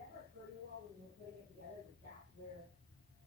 ever occur to you all when you were putting it together that that's where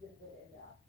this would end up?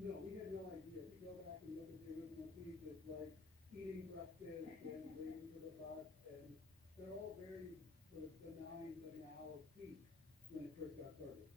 No, we had no idea. If you go back and look at the original piece, it's like eating breakfast and waiting for the bus, and they're all very sort of benign, banal speech when it first got started.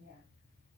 Yeah.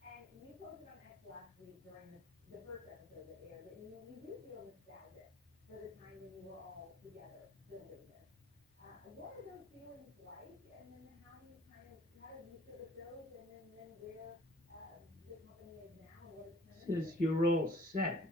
And you posted on X last week during the first episode that aired that you do feel nostalgic for the time when you were all together building this. What are those feelings like? And then how do you sort of those and then where the company is now and what it's turned into? Says you're all set.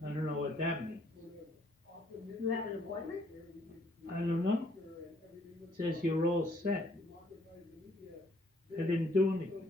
I don't know what that means. You have an appointment? I don't know. Says you're all set. I didn't do anything.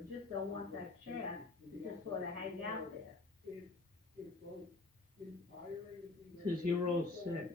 You just don't want that chance to just sort of hang out there. Says you're all set.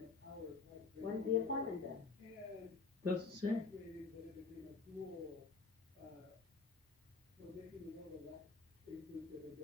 When's the appointment then? Doesn't say.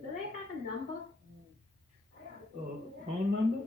Do they have a number? Phone number?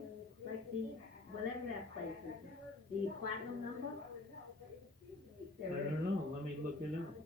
Like the, whatever that place is, the platinum number? I don't know. Let me look it up.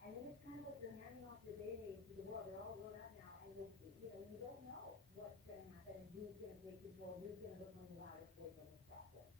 And then it's kind of like you're handing off your baby to the world. They're all grown up now, and you don't know what's going to happen and who's going to take control, who's going to become the loudest voice on this platform.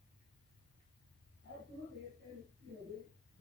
Absolutely, and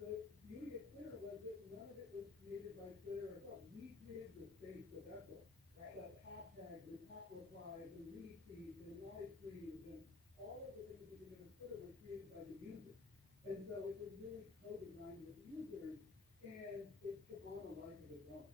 the beauty of Twitter was that none of it was created by Twitter ourselves. We created the space, the vessel, the hashtags, the top replies, and retweets, and live streams, and all of the things that we did on Twitter were created by the users. And so it was really co-designed with the users, and it took on a life of its own.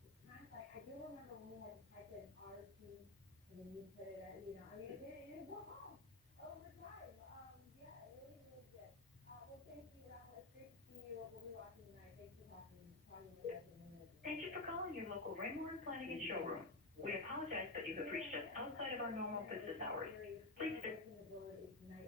It's kind of like, I do remember when we had to type in RT, and then you put it at, it was all over time. Yeah, it really was good. Well, thank you, Rafa. It's great to see you. We'll be watching tonight. Thanks for talking with us in a minute. Thank you for calling your local Raymore and Flanagan showroom. We apologize that you have reached us outside of our normal business hours. Please visit.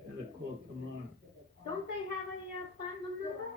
Gotta call tomorrow. Don't they have a platinum number?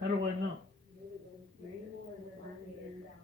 How do I know?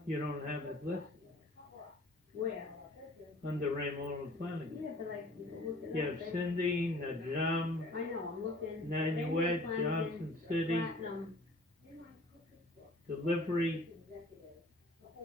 You don't have it listed Where? under Raymore and Flanagan. Yeah, but like, you can look it up. You have Cindy, Najam, I know, I'm looking. Nanuet, Flanagan, Johnson City, Platinum. Delivery,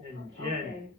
and Jen.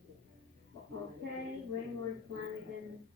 Okay, Raymore Flanagan.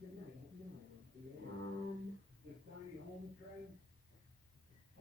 This tiny home trend,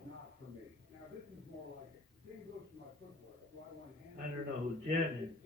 not for me. Now, this is more like, same goes for my footwear, so I want hands. I don't know who Jen is.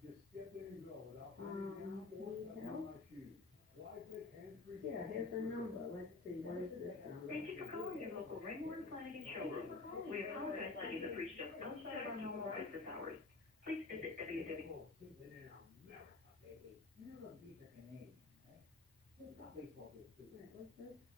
Just skip in and go without putting down or stepping on my shoes. Why pick hands-free? Yeah, here's a number, let's see, what is this number? Thank you for calling your local Raymore and Flanagan showroom. We apologize that you have reached us outside of our normal business hours. Please visit www.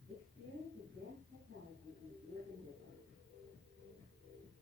Experience advanced technology in urban living.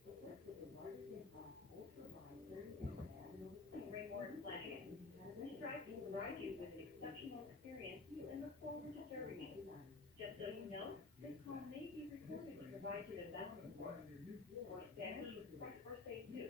It works with the largest in-house ultra-wide 30-inch diagonal Raymore and Flanagan. We strive to provide you with an exceptional experience and look forward to serving you. Just so you know, this call may be recorded to provide you the best support. For Spanish, press or say 2.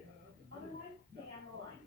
Otherwise, stay on the line.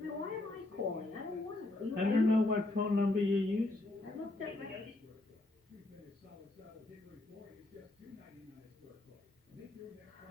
Now, why am I calling? I don't want to. I don't know what phone number you use. I looked at my, If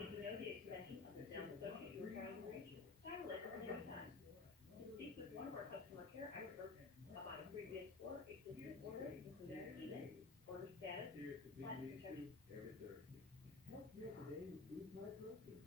you know the extension of the sound associate you are trying to reach, dial it at any time. To speak with one of our customer care experts about a previous or existing order, including payment, order status, platinum protection.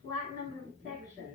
platinum protection.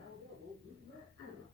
I don't know.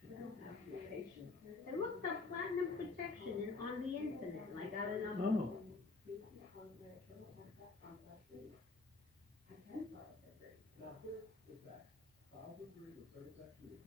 I don't have the patience. I looked up platinum protection on the internet and I got a number. Oh, Now, this is that. I'll agree with Certex leadership.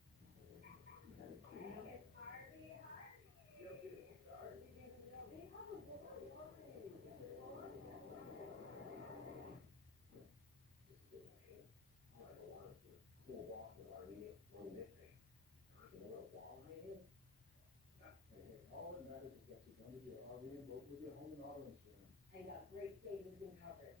All that matters is that you're going to do RV and boat with your home and auto insurance. And got great savings and coverage.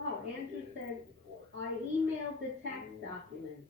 Oh, Andrew said, I emailed the tax documents.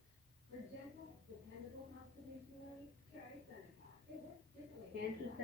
For gentle, dependable house to be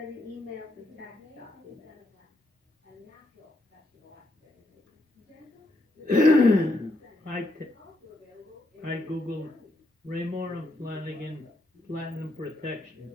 get an email for tax documents. A natural vegetable activity. I googled Raymore and Flanagan Platinum Protection,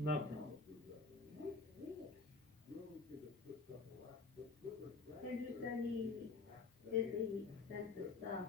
nothing. Andrew said he sent the stuff.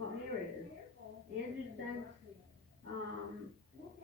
Oh, here it is. Andrew sent,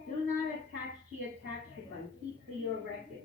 do not attach to your tax refund, keep for your record.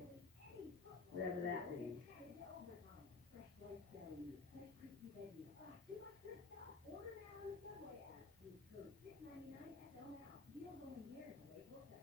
Whatever that means.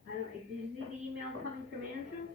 I don't, did you see the email coming from Andrew?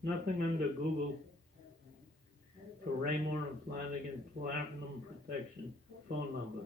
Nothing under Google for Raymore and Flanagan Platinum Protection phone number.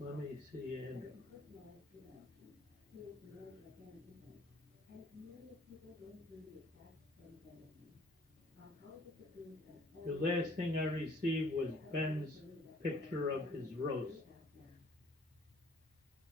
Let me see, Andrew. The last thing I received was Ben's picture of his roast.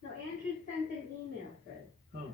No, Andrew sent an email, Fred. Oh.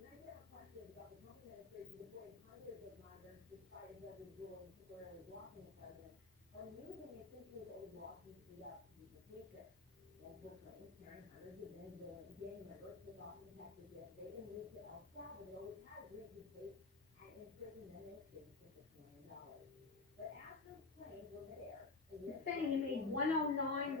He's saying he made 109,995.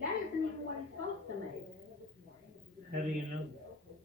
That isn't even what he's supposed to make. How do you know?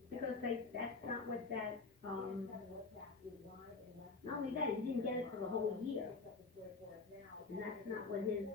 Because that's not what that, not only that, he didn't get it for the whole year. And that's not what his.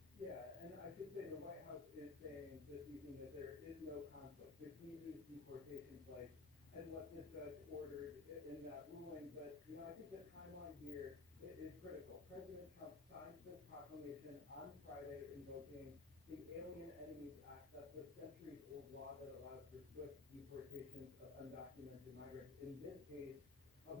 Yeah, and I should say the White House is saying this evening that there is no conflict between these deportation flights and what the judge ordered in that ruling. But, you know, I think the timeline here is critical. President Trump signed this proclamation on Friday invoking the Alien Enemies Act. That's a centuries-old law that allows for swift deportation of undocumented migrants. In this case, of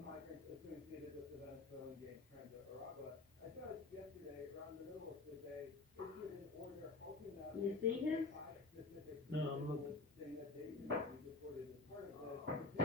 migrants associated with the Venezuelan gang Trenda Aragua. A judge yesterday, around the middle of the day, issued an order halting that. You see his? No, I'm looking. Saying that they can be deported as part of this.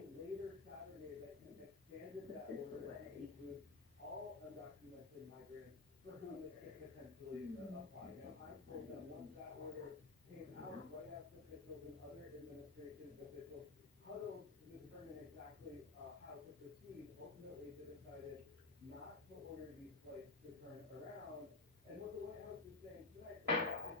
Later Saturday, that he expanded that order to include all undocumented migrants for whom it could potentially apply. Now, I told them once that order came out, White House officials and other administration officials huddled to determine exactly how to proceed. Ultimately, they decided not to order these flights to turn around. And what the White House is saying tonight is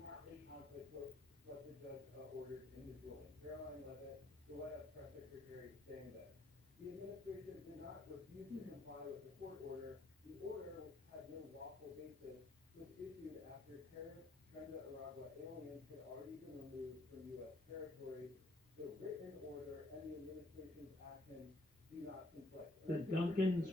not in conflict with what the judge ordered in his ruling. Caroline Leavitt, the White House press secretary, saying that the administration did not refuse to comply with the court order. The order, which had no lawful basis, was issued after Trenda Aragua aliens had already been removed from U.S. territory. The written order and the administration's action do not conflict. The Duncan's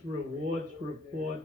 Rewards Report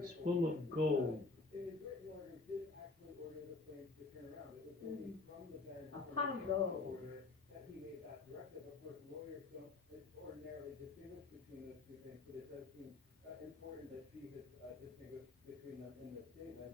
is full of gold. In his written order, he did actually order the planes to turn around. It was only from the bench A pot of gold. order that he made that directive. Of course, lawyers don't ordinarily distinguish between those two things, but it does seem important that she has distinguished between them in this statement.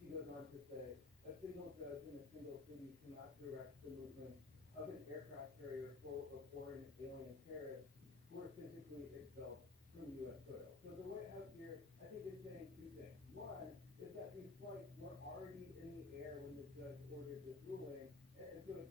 She goes on to say, a single judge in a single city cannot direct the movement of an aircraft carrier full of foreign alien terrorists who are physically expelled from U.S. soil. So the White House here, I think, is saying two things. One is that these flights were already in the air when the judge ordered this ruling, and so it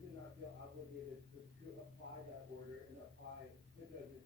did not feel obligated to apply that order and apply the judge's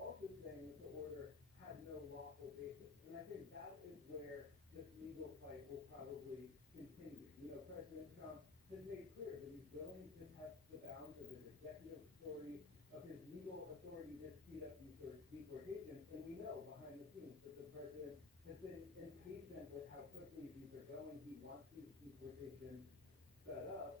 set up,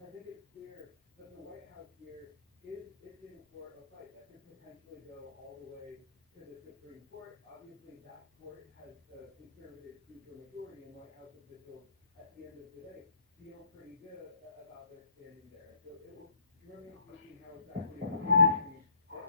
I think it's clear that the White House here is in for a fight that could potentially go all the way to the Supreme Court. Obviously, that court has a conservative supermajority, and White House officials at the end of the day feel pretty good about their standing there. So it will remain to be seen how exactly it will be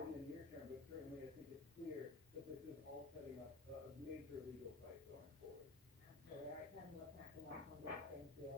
in the near term, but certainly I think it's clear that this is all setting up a major legal fight going forward. Absolutely. All right, Kevin, let's tackle one from this thing too.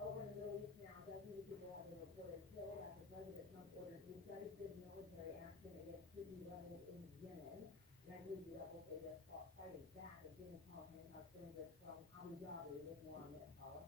Over in the Middle East now, dozens of people have been reported killed after President Trump ordered decisive military action against Houthi rebels in Yemen. And I believe the rebels say they're fighting back as Jimmy Paul Hancock brings us from Abu Dhabi with more on this, Paula.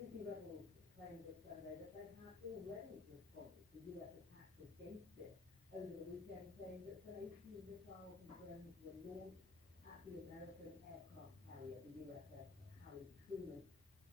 Houthi rebels claimed this Sunday that they have already responded to U.S. attacks against it over the weekend, saying that some 18 missiles and drones were launched at the American aircraft carrier, the USS Harry Truman.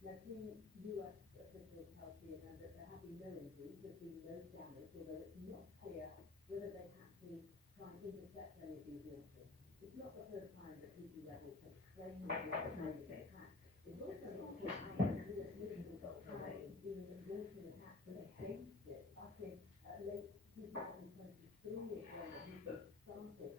Now, two U.S. officials tell CNN that there have been no injuries, there's been no damage, although it's not clear whether they had to try and intercept any of these launches. It's not the first time that Houthi rebels have claimed the U.S. attack. It's also not the first time that U.S. military got tried in launching attacks against it. Back in late 2023 is when the Houthis started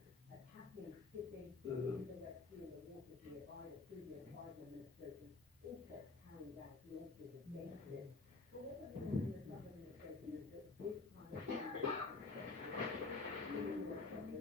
attacking shipping in the Red Sea and the water nearby. The previous Biden administration also carried out launches against it. But what the position of the Trump administration is that this time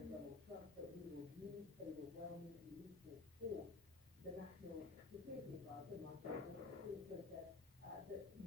Donald Trump that we will use overwhelming lethal force. The National Security Advisor, Michael Waltz, also said that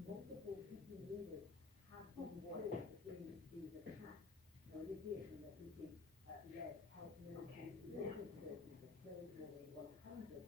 multiple Houthi leaders have been involved in these attacks. Now, in addition, the Houthi-led health military relations persons were killed, more than 100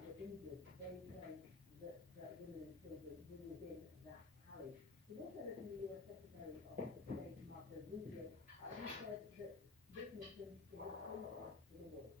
were injured. They claim that women and children were within that tally. We also heard from the U.S. Secretary of State, Marco Rubio, who said that this mission is a favor to the world.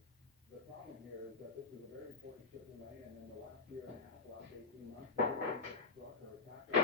The problem here is that this is a very important shipping lane, and in the last year and a half, last 18 months, the Houthis have struck or attacked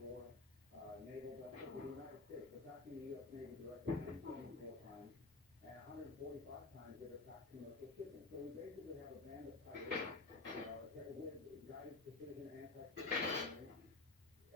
for naval vessels of the United States, attacking the U.S. Navy directly 24 times, and 145 times they've attacked commercial shipping. So we basically have a band of pirates with guided precision anti-shipping,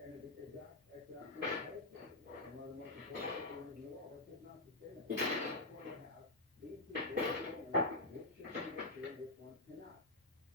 and it's actually repulsive. And one of the most important shipping in the world, that's just not sustainable. That's why we have these people which shipping is here, which ones cannot.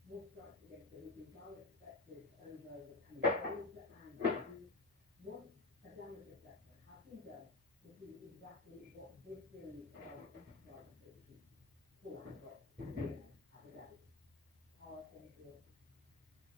More strikes against the Houthis are expected over the coming days and weeks. Once a damage assessment has been done to see exactly what this series of strikes could be. Paul Hancock, Abu Dhabi. Paula, thank you.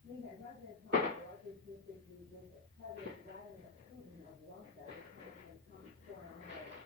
Meanwhile, President Trump likely to this evening that President Vladimir Putin of Russia is President Trump's foreign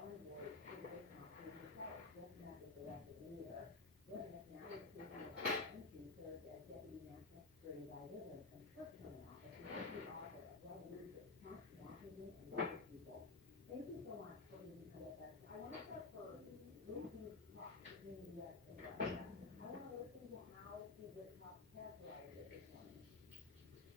envoy to the conference himself, just met with the rest of the leader. Witness now is speaking of Biden, who served as Deputy National Security Advisor and Personal Officer to the author of Revolution, Trump, Washington, and Other People. Thank you so much for being with us. I want to start first recent talks between the U.S. and Russia. I want to listen to how the talks characterized it this morning.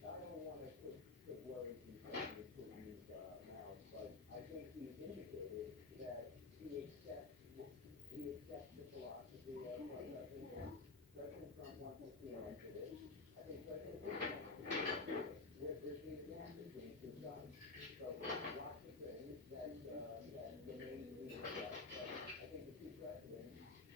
I don't want to put words in front of Putin's mouth, but I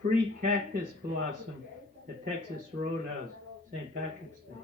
free cactus blossom at Texas Roadhouse, St. Patrick's Day.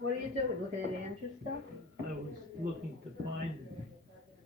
What are you doing, looking at Andrew's stuff? I was looking to find it,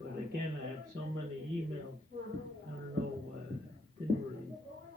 but again, I have so many emails, I don't know, didn't really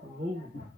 remove them.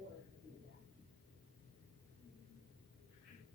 order to do that.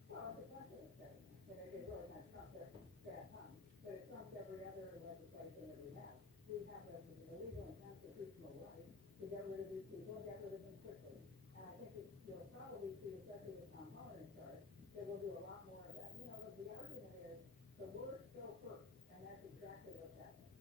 Well, it's not just that, it really has trumped their bad time, but it trumps every other legislation that we have. We have a legal and constitutional right to get rid of these people and get rid of them quickly. And I think you'll probably see, especially with Tom Holland in charge, that we'll do a lot more of that. You know, the argument is, the words go first, and that's exactly what's happening.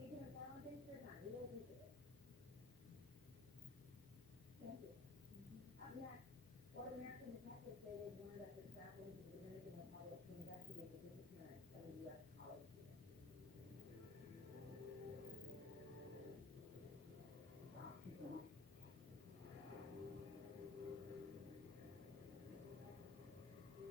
Agent Fallon, thanks for your time, we will be today. Thank you. Up next, what American detectives say they've learned after traveling to the Dominican Republic to investigate the disappearance of a U.S. college student.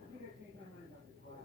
I think I changed my mind about this class.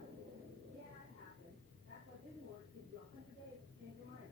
Yeah, it happens. That's what didn't work. Gives you 100 days to change your mind.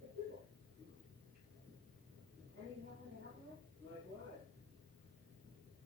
It's simple. Anything else I can help you with? Like what?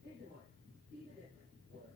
Change your mind. See the difference. Work.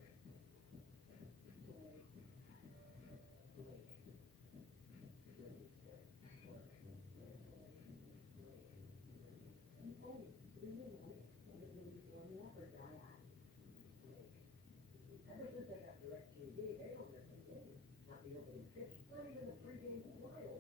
Ever since I got DirecTV, they don't miss a game. Not the opening pitch, not even the pregame smiles.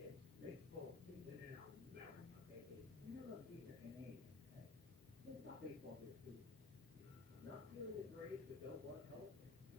It's baseball season in America, baby. You know those teams are Canadian, right? It's not baseball here, too. Not feeling the great, but don't want color?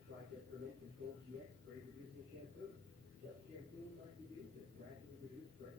Try Just for Men Control GX spray reducing shampoo. Just shampoo like you do, just gradually reduce spray.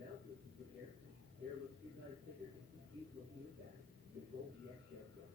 Now this is the hair. Hair looks 2 times thicker, keep looking at that. Control GX shampoo.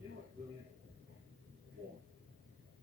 You know what's really interesting?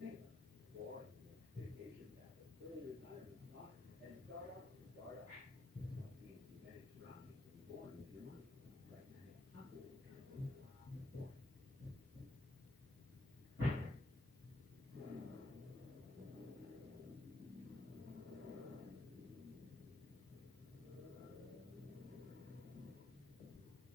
Think about it. Boring. Vacation habits. Early retirement. Fine. And startup. Means you manage surroundings to be boring with your money. Like managing boring.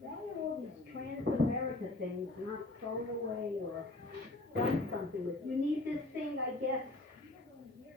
Why are all these Trans-America things not thrown away or done something with? You need this thing, I guess,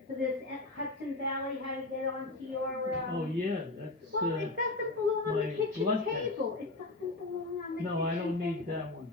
for this Hudson Valley, how to get onto your, Oh, yeah, that's, well, it doesn't belong on the my kitchen blood test. table. It doesn't belong on the kitchen table. no, I don't need that one.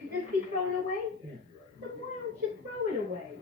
Could this be thrown away? Yeah. Then why don't you throw it away?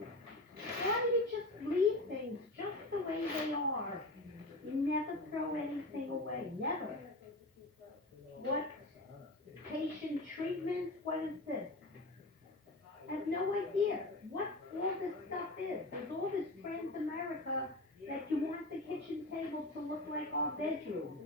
Why do you just leave things just the way they are? You never throw anything away, never. What patient treatment? What is this? I have no idea what all this stuff is. There's all this Trans-America that you want the kitchen table to look like our bedroom.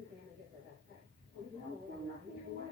Don't throw nothing away.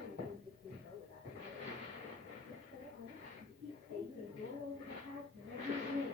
These papers all over the house and everything.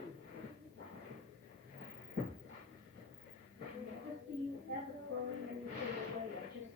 Never see you ever throwing anything away. I just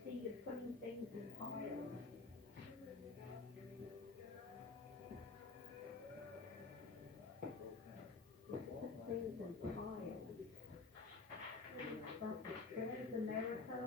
Transamerica,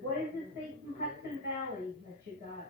what is this thing from Hudson Valley that you got?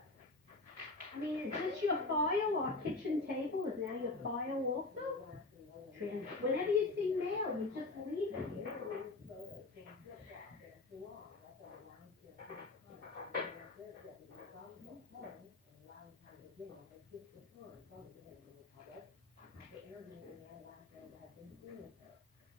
I mean, is this your file, our kitchen table is now your file also? Whenever you see mail, you just leave it.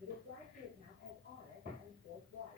Because Blackfeet account as honest and forthright,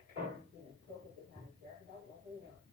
spoke with the county sheriff about what they learned.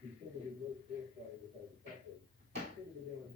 You seem to be really forthright with our detectives. You seem to be doing,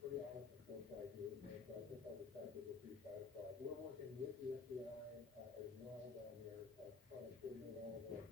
pretty honest and forthright here, and so I think our detectives are pretty satisfied. We're working with the FBI, as well down there, trying to coordinate all of our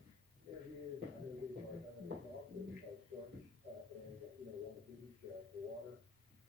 interviews. I know we are done in the office, search, and, want to do the water,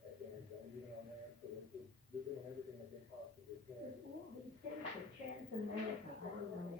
and even on land, so they're doing everything that they possibly can. All these things are Transamerica, I don't know.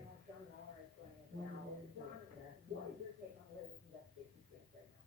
What is your take on where this investigation stands right now?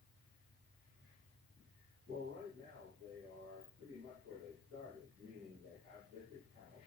Well, right now, they are pretty much where they started, meaning they have this account,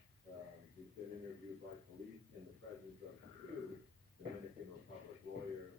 who's been interviewed by police in the presence of two Dominican Republic lawyers,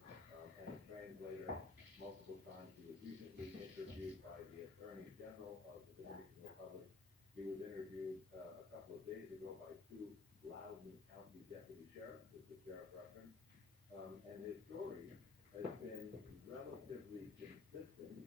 and a translator multiple times. He was recently interviewed by the Attorney General of the Dominican Republic. He was interviewed, a couple of days ago by two Loudoun County deputy sheriffs, as the sheriff referenced. And his story has been relatively consistent,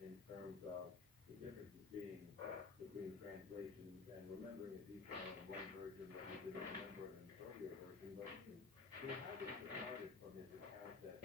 in terms of the differences being between translations and remembering a detail in one version that he didn't remember in an earlier version, but he hasn't departed from his account that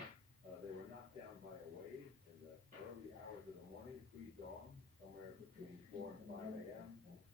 they were knocked down by a wave in the early hours of the morning, pre-dawn, somewhere between 4 and 5 a.m.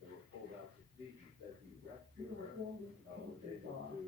They were pulled out to sea. He said he rescued her, was able to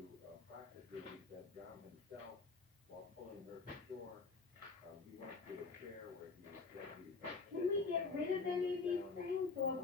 practically, he said, drown himself while pulling her to shore. He went to a chair where he said he. Can we get rid of any of these things, or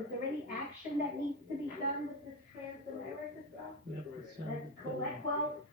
is there any action that needs to be done with this Transamerica stuff? We have to send Let's it to collect, well,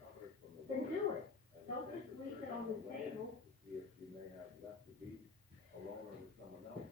then do it. Don't just leave it on the table. See if you may have left the beach alone or with someone else.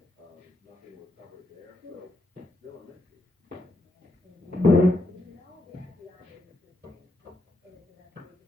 Nothing was covered there, so still a mystery. You know the FBI is assisting in this investigation.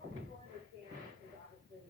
How do you understand this is obviously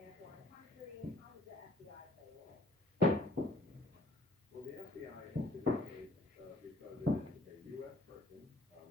in a foreign country? How does the FBI play a role? Well, the FBI opened the case, because it is a U.S. person,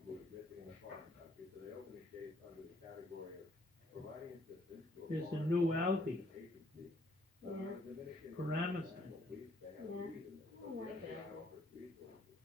who is missing in a foreign country, so they opened the case under the category of providing assistance to a There's a foreign new Aldi, agency. Yeah. The Dominican Paramus. Police, they have Yeah. a reason. So the FBI offers resources.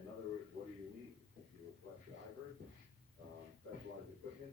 In other words, what do you need? You request divers, specialized equipment,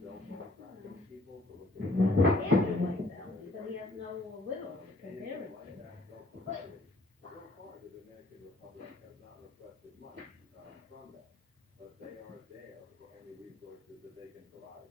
cell phone tracking people to look at. Andrew likes Ellie, but he has no little to compare it to. Like that, self-provided. So far, the Dominican Republic has not requested much, from that, but they are there for any resources that they can provide.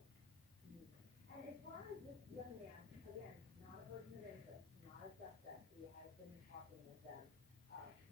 And as far as this young man, again, not a person of interest, not a suspect, he has been talking with them.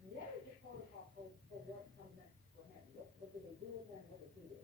What is the protocol for what comes next for him? What do they do with him? What does he do?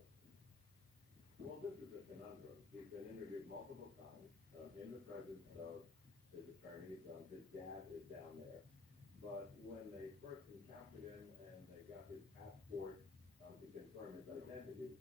Well, this is a conundrum. He's been interviewed multiple times, in the presence of his attorneys. His dad is down there. But when they first encountered him and they got his passport, to confirm his identity,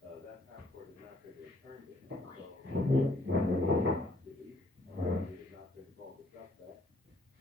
that passport has not been returned to him. So, he has not been called a suspect.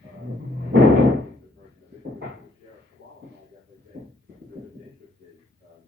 The person of interest to the sheriff qualified that they think they're just interested,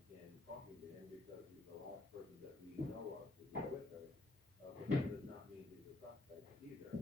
in talking to him because he's the last person that we know of to be with her. But that does not mean he's a suspect either.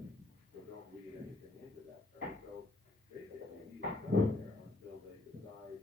So don't read anything into that term. So basically, he's stuck there until they decide,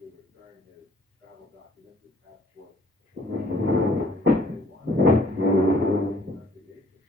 to return his travel documents, his passport. They want investigation.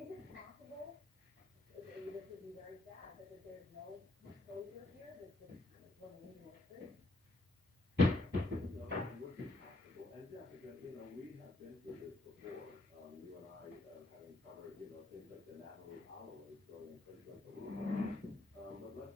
Is it possible, this would be very sad, but that there's no closure here, that this remains a mystery? No, it would be possible. And Jessica, we have been through this before. You and I, having covered, things like the Natalie Holloway story and things like the but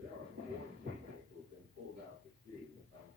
there are 4 people who have been pulled out to sea,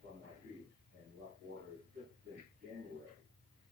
from that beach in rough waters just since January.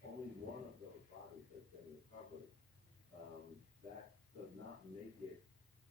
Only one of those bodies has been recovered. That does not make it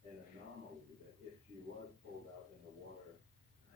an anomaly that if she was pulled out in the water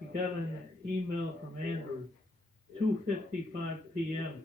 I got an email from Andrew, 2:55 p.m.,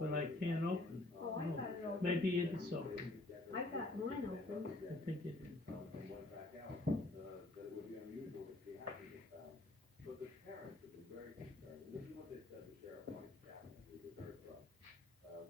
but I can't open it. Oh, I got it open. Maybe it is open. I got mine open. I think it is. And went back out, that it would be unusual if she hadn't been found. But the parents have been very concerned, and this is what they said to Sheriff Mike Chapman, who we heard from,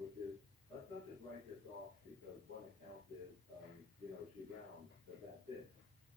which is, let's not just write this off because one account is, she drowned, but that's it.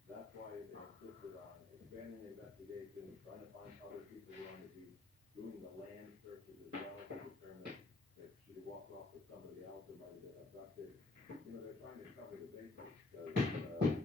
That's why they insisted on expanding the investigation, trying to find other people who are going to be doing the land searches as well to determine if she walked off with somebody else who might have been abducted. They're trying to cover the bases because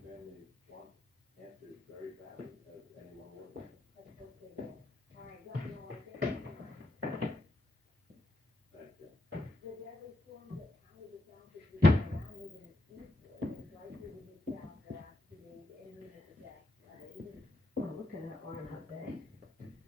family wants answers very badly, as anyone would. Let's go to the, all right, Governor, I think, Thank you. the deadly storm that pounded the south this week around even eastward, and right through the deep south for the last 2 days, and even today. Even Oh, look at that arm up there.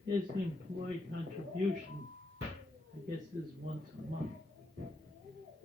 Here's the employee contribution. I guess this is once a month. I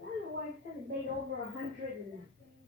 don't know why it said it made over 100 and,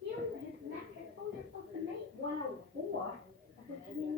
his neck, it's only supposed to make 104.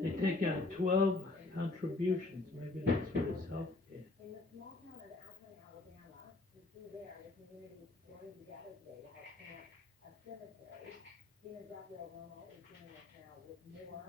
They take out 12 contributions, maybe that's for his health care. in the small town of Alpine, Alabama, you see there, the community joined together today to help clean up a cemetery. Stephen Gabriel Romo is doing this now with more,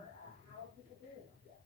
how are people doing up there?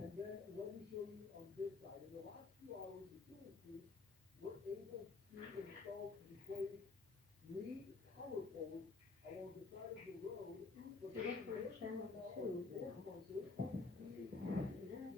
And then let me show you on this side. In the last few hours, the city crews were able to install and place 3 power poles along the side of the road. But They look for channel 2 now. so it's going to be even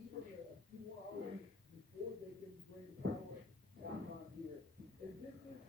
a few more hours before they can bring power back on here. And this is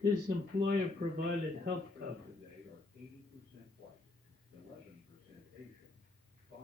His employer provided health coverage. Today are 80% white, 11% Asian, 5%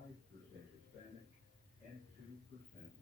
Hispanic, and 2%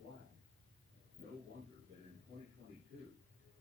black. No wonder that in 2022,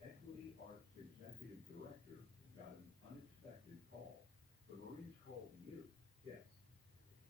Equity Arts Executive Director got an unexpected call. The Marines called you. Yes.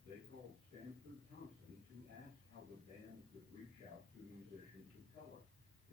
They called Stanford Thompson to ask how the band could reach out to musicians of color.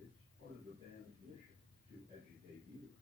It's part of the band's mission to educate youth.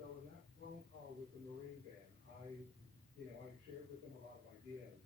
So in that phone call with the Marine Band, I shared with them a lot of ideas,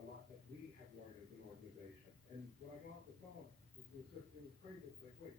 a lot that we have learned as an organization. And when I got off the phone, it was crazy. It's like, wait.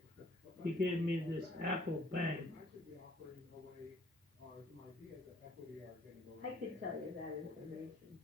He gave me this Apple Bank. I should be offering away some ideas that Equity are getting going. I could tell you that information.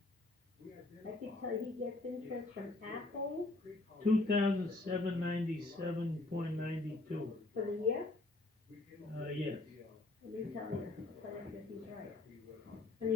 We I could tell you he gets interest from Apple 2,797.92. for the year. Yes. Let me tell you, if he's right. And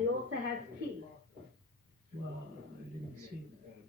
he also has Key. Well, I didn't see that.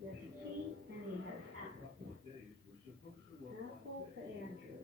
He has Key and he has Apple. Days were supposed to look Apple like to this. Andrew.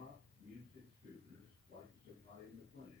Top music students like Sakai McLean,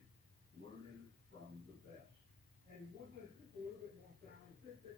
learning from the best. And wasn't it just a little bit more sound? Just the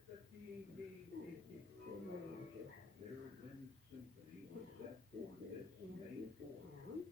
Their Wind Symphony was set for this May 4th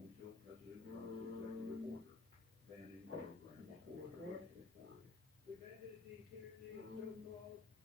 until President Trump's executive order banning programs for the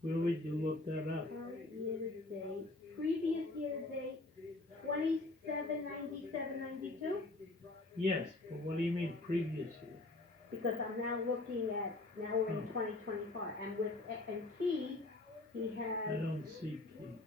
Where would you look that up? Current year to date, previous year to date, 2797.92. Yes, but what do you mean previous year? Because I'm now looking at, now we're in 2025, and with, and Key, he I has, don't see Key.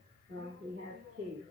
he has Key.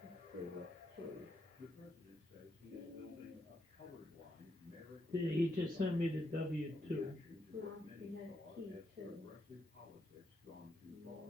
Let's see what's Key. The president says he is building a colorblind merit He just sent me the W-2. reaction to Well, what he many has saw key, as too. progressive politics gone too far.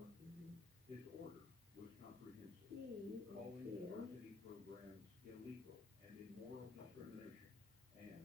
His order was comprehensive, Key, calling here. varsity programs illegal and immoral discrimination and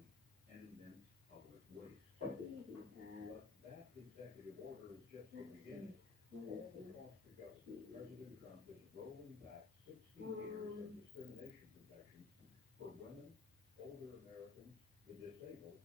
an immense public waste. Key, he has, But that executive order is just the let's beginning. see, what All is the this? cost to government, President Trump is rolling back 60 years of discrimination protections for women, older Americans, the disabled,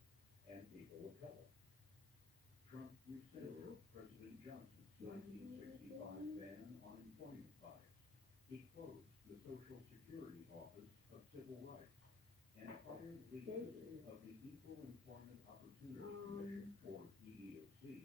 and people of color. Trump rescinded President Johnson's 1965 ban on employment bias. He closed the Social Security Office of Civil civil rights, and prior leaders of the Equal Employment Opportunity Commission, or EEOC,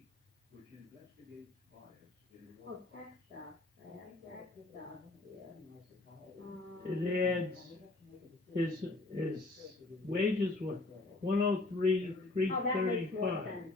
which investigates bias in the Oh, workplace. tax stuff, tax stuff, yeah. It adds, his wages were 103,335.28, Oh, that makes more sense.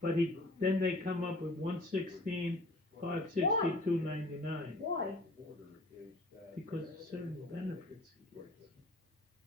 but then they come up with 116,562.99 Why? Order is that because of certain benefits he gets.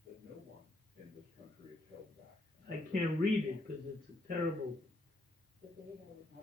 that no one in this country is held back. I can't read it because it's a terrible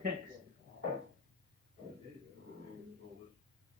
text. The data, the mayor told us,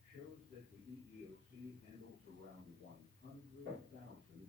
shows that the EEOC handles around 100,000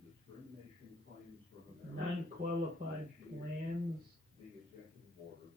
discrimination claims from Americans. Non-qualified plans, The executive order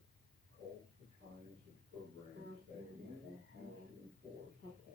calls the kinds of programs that you enforce Okay,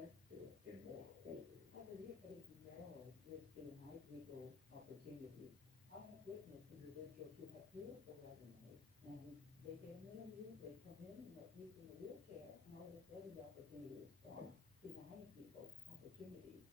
let's do it. immoral. I believe that it's narrow with denied legal opportunities. I have witnessed individuals who have beautiful resumes, and they get an interview, they come in, and they're using a wheelchair, and all of a sudden the opportunity is gone, denying people opportunities.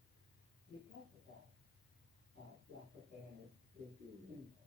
Because of that, lack of fairness is,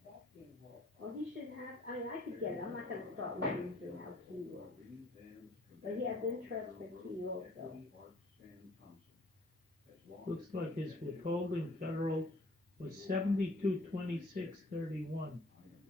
that's immoral. Well, he should have, I mean, I could get it, I'm not gonna start reading through how key works. But he has interest for key also. looks like his withholding federal was 7226.31. I am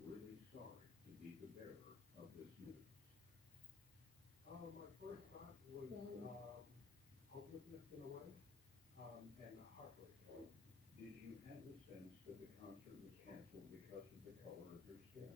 really sorry to be the bearer of this news. My first thought was, hopelessness in a way, and heartbreak. Did you have the sense that the concert was canceled because of the color of your skin?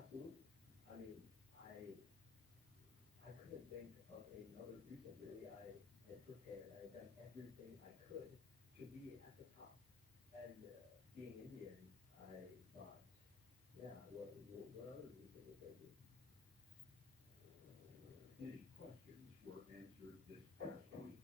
Absolutely. I mean, I couldn't think of another reason really. I had prepared, I had done everything I could to be at the top. And being Indian, I thought, yeah, what other reason would there be? Any questions were answered this past week.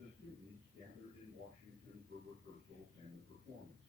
The students gathered in Washington for rehearsals and the performance.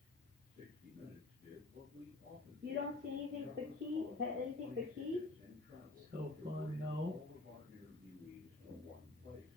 60 Minutes did what we often do. You don't see anything for key, anything for key? And travel. So far, no. All of our interviewees to one place.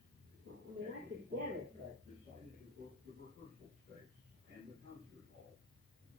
I mean, I could get it, but. Decided to book the rehearsal space and the concert hall.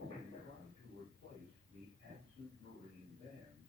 And tried to replace the absent Marine band,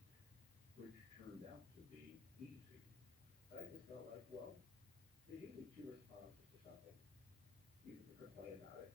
which turned out to be easy. I just felt like, well, there's usually two responses to something. You could complain about it,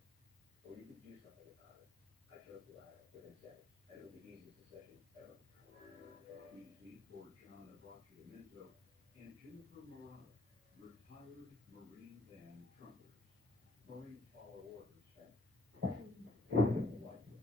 or you could do something about it. I chose the latter within seconds, and it was the easiest decision ever. Easy for John Abraccio and Jennifer Morano, retired Marine band trumpeters. Marines follow orders, and What do you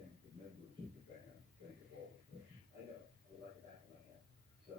think the members of the band think of all of this? I know, I would like the back of my hand. So,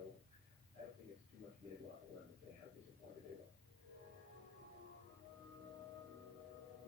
I don't think it's too much for me to go out on a limb and say how disappointed they were.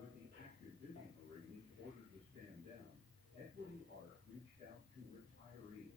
With the active duty Marines ordered to stand down, Equity Art reached out to retirees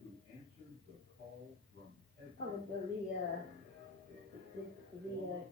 who answered the call from Oh, the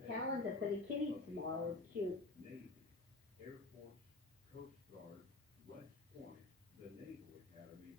calendar for the kiddies tomorrow is cute. Navy, Air Force, Coast Guard, West Point, the Naval Academy,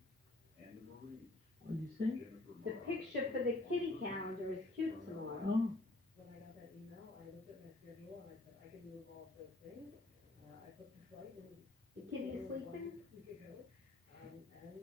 and the Marines. What'd you say? Jennifer The Morano picture for the kitty calendar is cute tomorrow. Oh, When I got that email, I looked at my schedule and I said, I can move all of those things. I booked a flight and. The kitty is sleeping? We could go, and I'm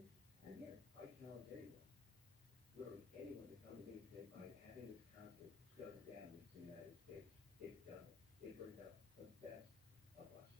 here. I challenge anyone, literally anyone to come to me and say, by having this concert shut down in the United States, it does it. It brings out the best of us.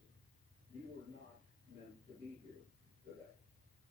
You were not meant to be here today.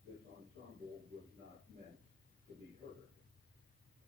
This ensemble was not meant to be heard.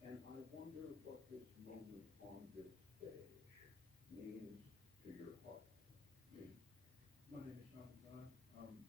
And I wonder what this moment on this stage means to your heart. My name is Sean John.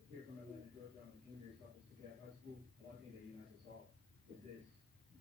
Here from Atlanta, Georgia. I'm a junior at South Gap High School. One thing that unites us all is this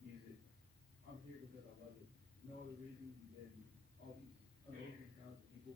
music. I'm here because I love it. No other reason than all these amazing talented people,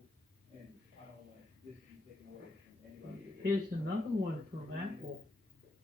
and I don't want this to be taken away from anybody. here's another one from Apple.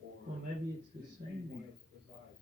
Or maybe it's the same Anything one. else besides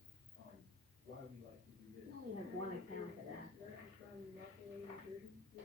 why we like to do this. I only have one account for that.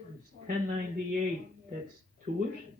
It's 1098. That's tuition.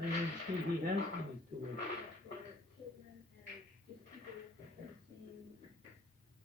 I didn't see he has any tuition. Children and just people in the same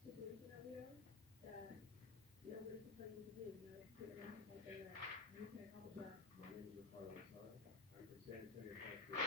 situation that we are, that nobody's complaining to do, put them out like that. you can accomplish that. My name is Ricardo Lozano. I'm from San Antonio, Texas.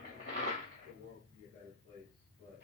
The world could be a better place, but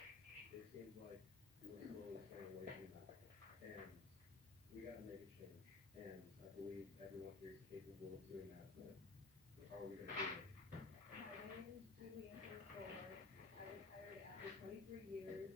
it seems like we're slowly staying away from that. And we gotta make a change. And I believe everyone here is capable of doing that, but how are we gonna do it? My name is Julianne Fuller. I retired after 23 years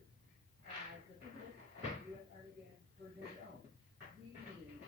as the fifth U.S. Army Virgin Zone. We need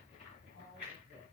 all of this,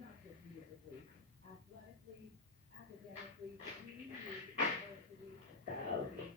not just musically, athletically, academically, we need diversity.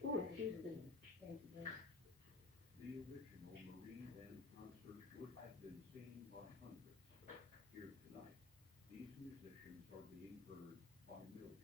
Oh, Houston. Thank you. The original Marine Band concert would have been seen by hundreds. Here tonight, these musicians are being heard by millions.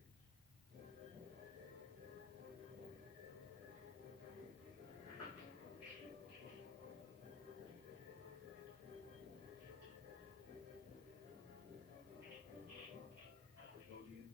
At the podium,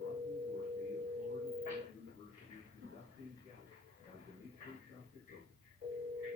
Rodney Dorsey of Florida State University conducting Gallup by Dmitri Shostakovich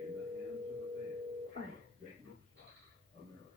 in the hands of a band that looks like America.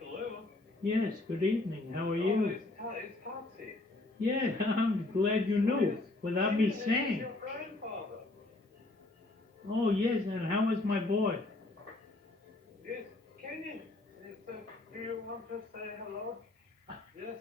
Hello? Yes, good evening, how are you? It's Topsy. Yeah, I'm glad you knew, without me saying. Your grandfather. Oh, yes, and how is my boy? Yes, Kenyon. Do you want to say hello? Yes.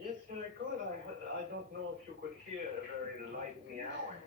Yes, very good. I don't know if you could hear a very light meowing.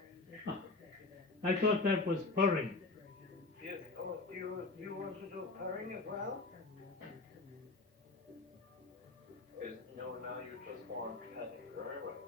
I thought that was purring. Yes. Oh, do you want to do purring as well? No, now you just want petting. Very well.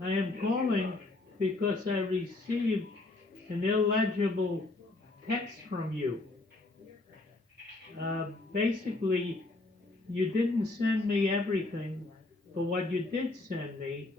I am calling because I received an illegible text from you. Basically, you didn't send me everything, but what you did send me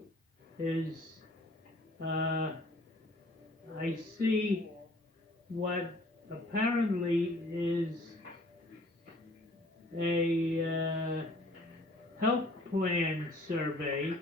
is, I see what apparently is a health plan survey,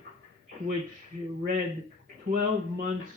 which read 12 months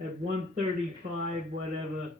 at 135, whatever,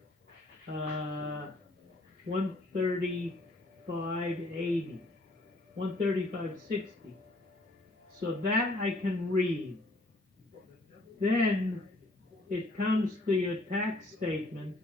135.80, 135.60. So that I can read. Then it comes to your tax statement,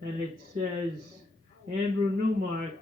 and it says Andrew Newmark.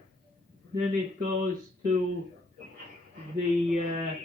Then it goes to the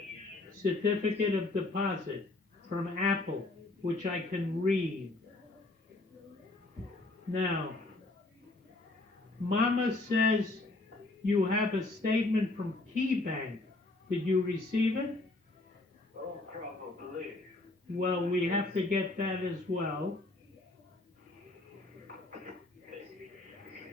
certificate of deposit from Apple, which I can read. Now, Mama says you have a statement from KeyBank. Did you receive it? Oh, probably. Well, we have to get that as well.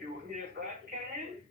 You hear that, Kenyon?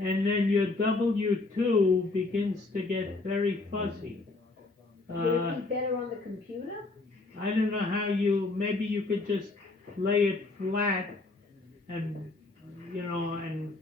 And then your W-2 begins to get very fuzzy. Would it be better on the computer? I don't know how maybe you could just lay it flat and, and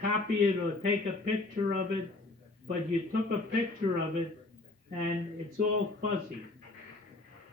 copy it or take a picture of it, but you took a picture of it and it's all fuzzy.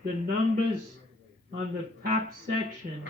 The numbers on the top section,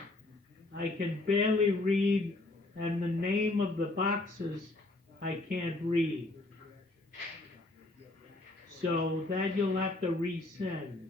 I can barely read, and the name of the boxes, I can't read. So that you'll have to resend.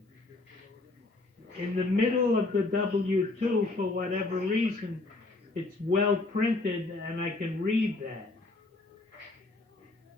In the middle of the W-2, for whatever reason, it's well printed and I can read that.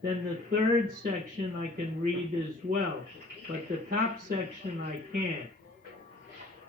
Then the third section I can read as well, but the top section I can't.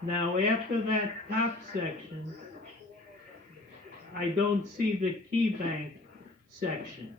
Now after that top section, I don't see the KeyBank section.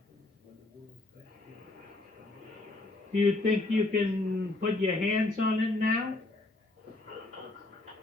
Do you think you can put your hands on it now?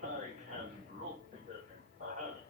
I can look because I have it.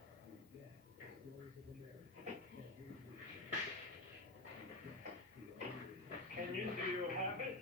Kenyon, do you have it?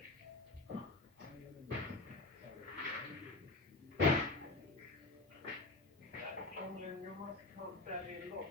Kenyon, you must help Daddy look.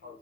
Good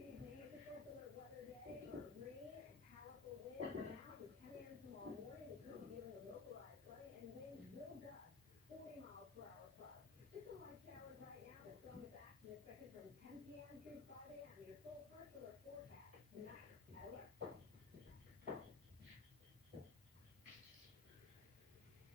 evening. It's a popular weather day for rain and powerful winds now from 10 a.m. tomorrow morning. It could be giving a localized flooding and winds will gust 40 miles per hour plus. Just some light showers right now. The sun is action expected from 10 p.m. through 5 a.m. Your full first alert forecast tonight at 11.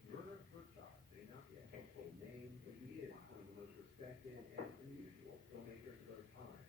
Werner Herzog may not be a household name, but he is one of the most respected and unusual filmmakers of our time.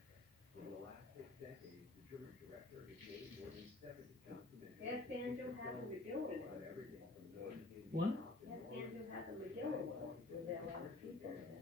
Over the last 6 decades, the German director has made more than 70 documentaries. Ask Andrew how the McGill was. About everything from those in What? Ask Andrew how the McGill was. Were there a lot of people there?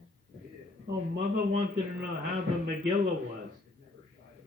Oh, Mother wanted to know how the Megillah was.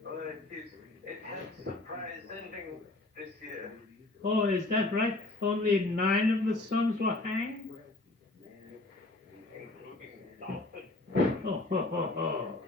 Well, it had a surprise ending this year. Oh, is that right? Only 9 of the sons were hanged? Including Dolphin. Oh, ho, ho, ho.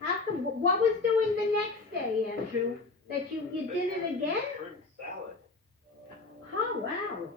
How come, what was doing the next day, Andrew? That you did it again? Shrimp salad. Oh, wow.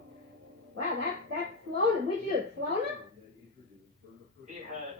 Wow, that's Sloan. Where'd you do it, Sloan? He had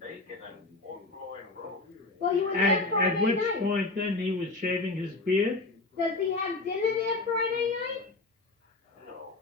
bacon and pork loin roast. Well, you were there At Friday which night. point then he was shaving his beard? Does he have dinner there Friday night? No,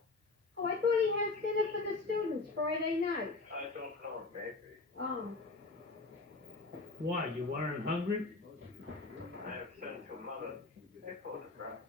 Oh, I thought he has dinner for the students Friday night. I don't know, maybe. Oh. Why, you weren't hungry? I have sent to Mother a photograph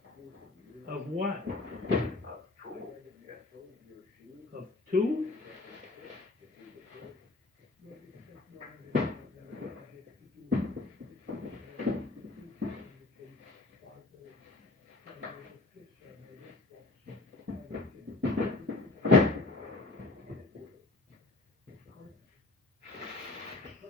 Of what? of two. Yes. Of 2?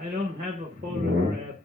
I don't have a photograph.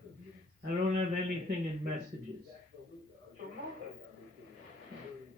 I don't have anything in messages. To Mother.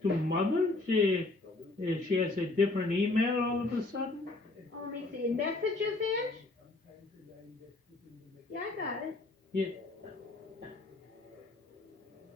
To Mother? She has a different email all of a sudden? Oh, let me see. Messages, Ange? Yeah, I got it. Yeah.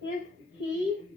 His he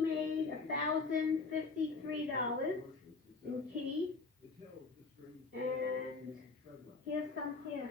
made $1,053 in key. And here's some here.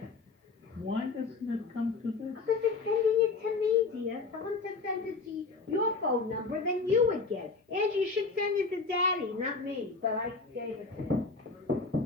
Why doesn't it come to this? Because it's sending it to me, dear. Someone said send it to your phone number, then you would get. Angie, you should send it to Daddy, not me. But I gave it to him.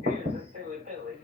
He is a silly Billy.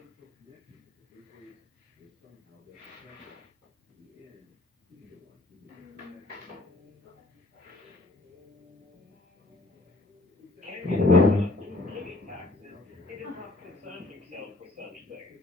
Kenyon does not do kitty taxes. He does not concern himself with such things.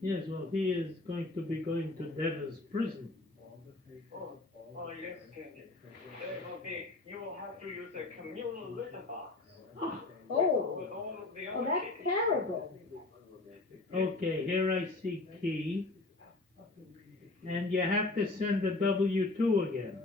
Yes, well, he is going to be going to Devon's prison. Oh, yes, Kenyon. You will have to use a communal litter box. Oh, With all of the oh, other that's kitties. terrible. Okay, here I see key. And you have to send the W-2 again.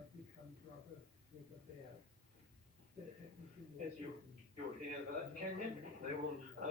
Yes, you hear that, Kenyon? They will, I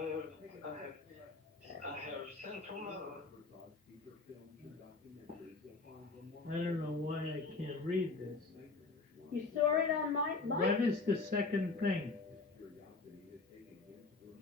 have sent to Mother. I don't know why I can't read this. You saw it on my What is the second thing?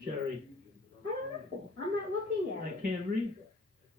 Sherry, I don't know. I'm not looking at I it. can't read.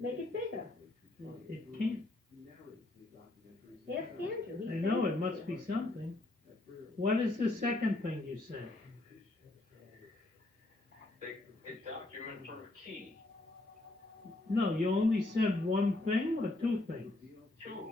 Make it bigger. It can't. Ask Andrew. He I said know it. it must be something. What is the second thing you sent? A document from Key. No, you only sent one thing or 2 things? Two.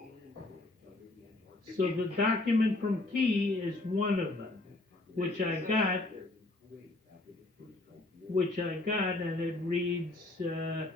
So the document from Key is one of them, which I got, and it reads, I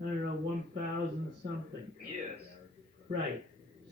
don't know, 1,000 something. Yes. Right.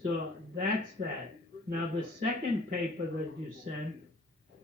So that's that. Now the second paper that you sent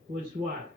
was what?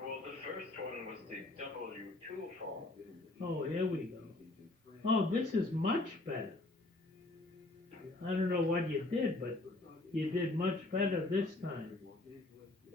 Well, the first one was the W-2 form. Oh, here we go. Oh, this is much better. I don't know what you did, but you did much better this time.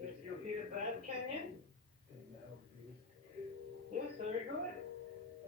Did you hear that, Kenyon? Yes, very good.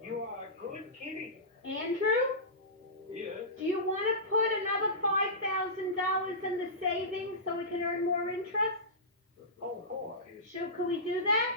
You are a good kitty. Andrew, Yes. do you want to put another $5,000 in the savings so we can earn more interest? Oh, boy. Could we do that?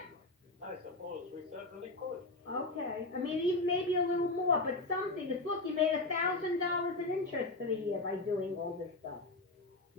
I suppose we certainly could. Okay. Okay, I mean, even maybe a little more, but something, it's, look, you made $1,000 in interest for the year by doing all this stuff.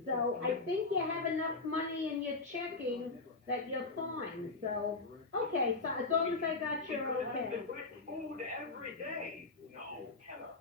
So I think you have enough money in your checking that you're fine, so, okay, so as long as I got your okay. Food every day. No, Keller.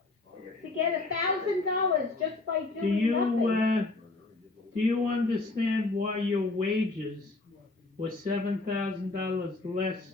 To get $1,000 just by Do doing nothing. do you understand why your wages were $7,000 less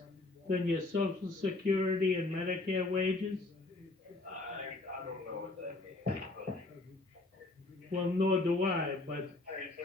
than your Social Security and Medicare wages? I don't know what that means, but Well, nor do I, but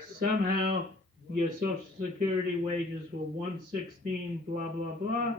somehow your Social Security wages were 116, blah, blah, blah,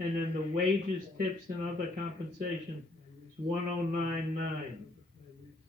and then the wages, tips, and other compensation is 1099.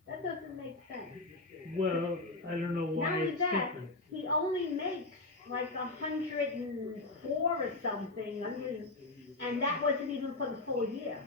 That doesn't make sense. Well, I don't know Not why only it's that, different. he only makes like 104 or something, and that wasn't even for the full year.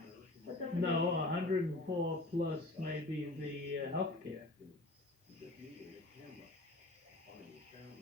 That doesn't make No, sense. 104 plus maybe the healthcare.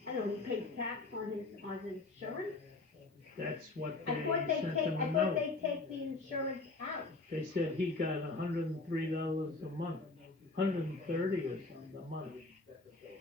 I know he pays tax on his insurance. That's what I they thought they sent take, him a I thought note. they take the insurance out. They said he got $103 a month, 130 or something a month.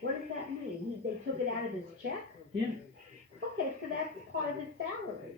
What does that mean? They took it out of his check? Yeah, Okay, so that's part of his salary.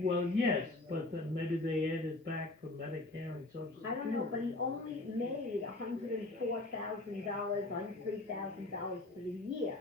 well, yes, but then maybe they added back for Medicare and Social I don't know, but Security. he only made $104,000 on $3,000 for the year.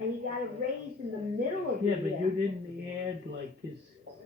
And he got a raise in the middle of the Yeah, year. but you didn't add like his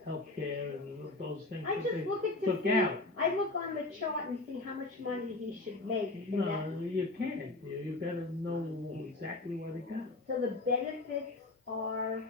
healthcare and those things I that just they look at to took see, out. I look on the chart and see how much money he should make. And No, that, you can't. You gotta know exactly what he got. so the benefits are,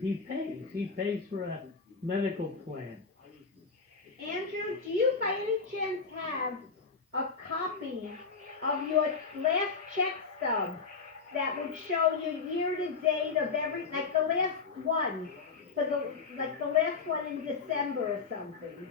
He pays for a medical plan. Andrew, do you by any chance have a copy of your last check stub that would show you year to date of every, like the last one, for the, like the last one in December or something?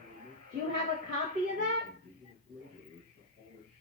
Do you have a copy of that?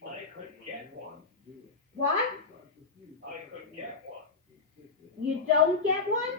I could get one. What? I could get one. You don't get one?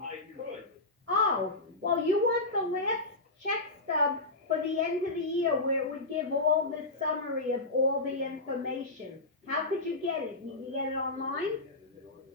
I could. Oh, well, you want the last check stub for the end of the year where it would give all the summary of all the information. How could you get it? You can get it online?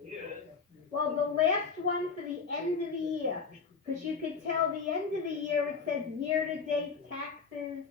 Yes. Well, the last one for the end of the year, because you could tell the end of the year, it says year-to-date taxes,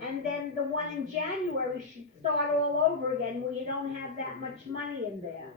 and then the one in January should start all over again where you don't have that much money in there.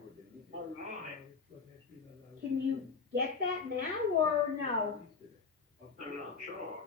All right. Can you get that now or no? I'm not sure.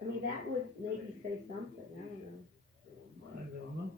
I mean, that would maybe say something, I don't know. I don't know.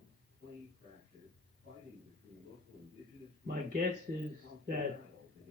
My guess is that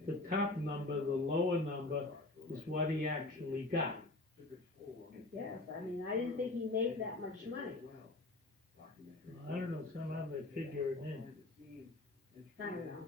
the top number, the lower number, is what he actually got. Yes, I mean, I didn't think he made that much money. I don't know, somehow they figure it in. I don't know.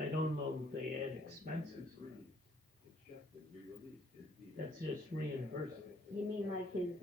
I don't know that they add expenses. That's just reimbursement, You mean like his,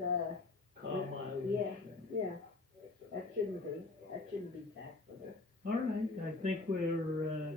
car mileage. yeah, that shouldn't be taxable. All right, I think we're,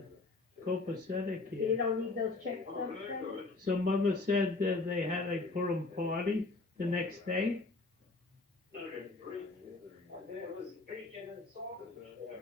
copacetic So you here. don't need those checks, Oh, don't very you? good. So mother said that they had a Purim party the next day? Okay, great. There was bacon and sausage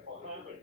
for happening.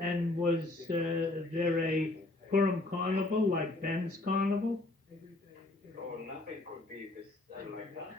And was, there a Purim carnival like Ben's carnival? Oh, nothing could be this like that.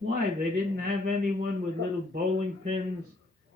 Why? They didn't have anyone with little bowling pins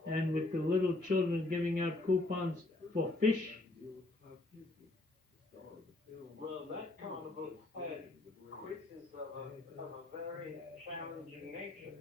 and with the little children giving out coupons for fish? Well, that carnival had quizzes of a very challenging nature.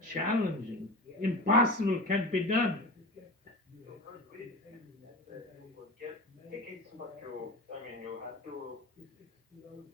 Challenging. Impossible can't be done. You would get tickets, but you had to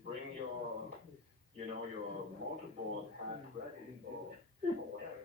bring your motorboard hat ready or whatever.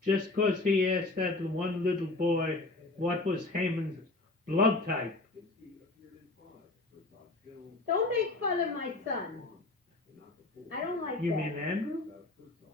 Just 'cause he asked that one little boy what was Haman's blood type. Don't make fun of my son. I don't like You that. mean Andrew?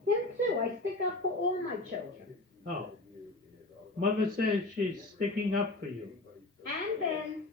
Him too, I stick up for all my children. Oh. Mother says she's sticking up for you. And then,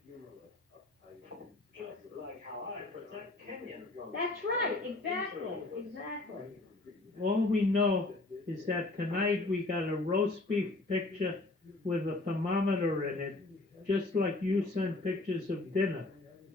Just like how I am. right, exactly. All we know is that tonight we got a roast beef picture with a thermometer in it, just like you sent pictures of dinner.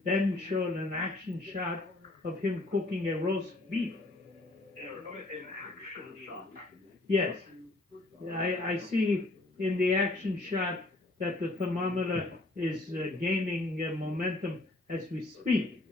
Ben showed an action shot of him cooking a roast beef. An action shot. Yes, I see in the action shot that the thermometer is gaining momentum as we speak.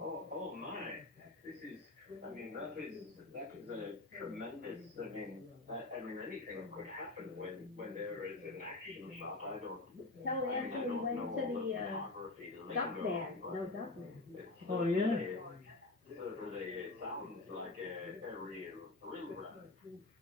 Oh my, this is, I mean, that is a tremendous, anything could happen when there is an action shot. Tell Andrew we went to the, Duck Man, no Duck Man. Oh, yeah. Certainly sounds like a real thrill ride.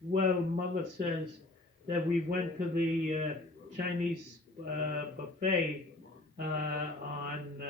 Well, Mother says that we went to the Chinese buffet on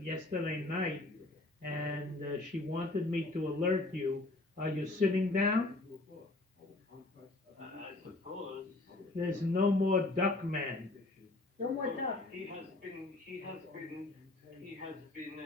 yesterday night, and she wanted me to alert you. Are you sitting down? I suppose. There's no more Duck Man. No more duck. He has been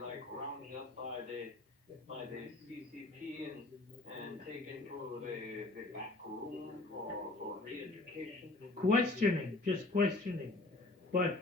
like rounded up by the CCP and taken to the back room for re-education. Questioning, just questioning. But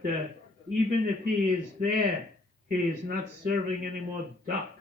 even if he is there, he is not serving any more duck.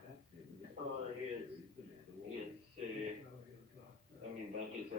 That is a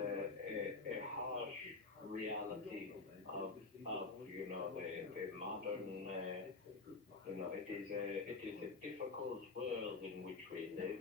harsh reality of the modern, it is a difficult world in which we live.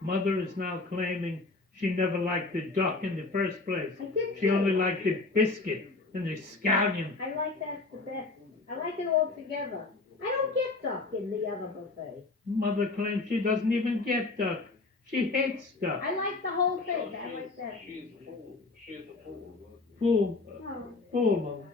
Mother is now claiming she never liked the duck in the first place. I did She too. only liked the biscuit and the scallion. I like that the best. I like it all together. I don't get duck in the other buffet. Mother claims she doesn't even get duck. She hates duck. I like the whole thing. I like that. She's a fool. She's a fool. Fool. Oh. Fool, Mother.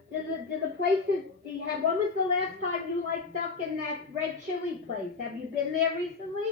Do the places, when was the last time you liked duck in that red chili place? Have you been there recently?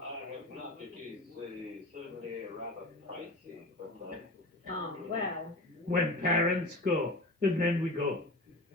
I have not. It is certainly rather pricey, but Oh, well. When parents go, and then we go.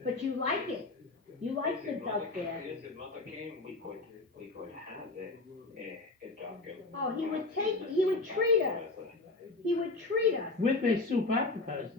But you like it. You like the duck there. Yes, if Mother came, we could have a duck. Oh, he would treat us. He would treat us. With a soup appetizer.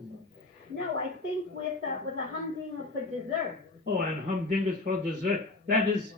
No, I think with a humdinger for dessert. Oh, and humdingers for dessert. That is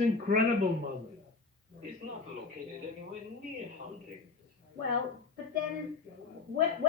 incredible, Mother. It's not located anywhere near hunting. Well, but then, but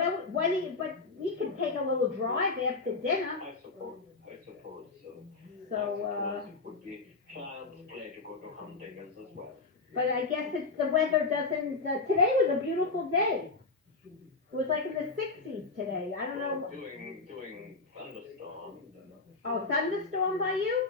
we could take a little drive after dinner. I suppose so. So, It would be child's play to go to Humdingers as well. but I guess it's the weather doesn't, today was a beautiful day. It was like in the 60s today. I don't know. Doing thunderstorm. Oh, thunderstorm by you?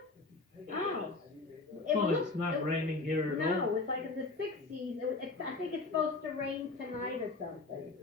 Oh. It's not raining here at all. No, it's like in the 60s. I think it's supposed to rain tonight or something.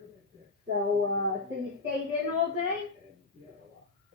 So, so you stayed in all day?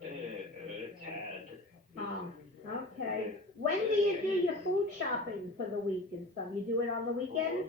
Tad. Oh, okay. When do you do your food shopping for the week and stuff? You do it on the weekends?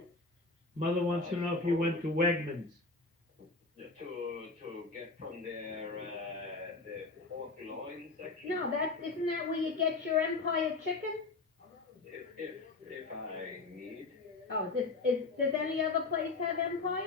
Mother wants to know if you went to Wegmans. To get from their the pork loin section. No, isn't that where you get your Empire chicken? If I need. Oh, does any other place have Empire?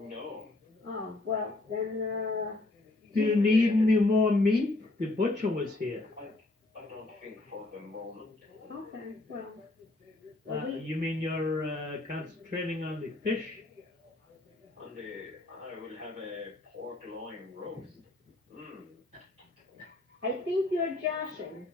No. Oh, well, then, Do you need any more meat? The butcher was here. I don't think for the moment. Okay, well. You mean you're concentrating on the fish? I will have a pork loin roast. I think you're joshing.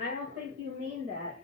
I don't think you mean that.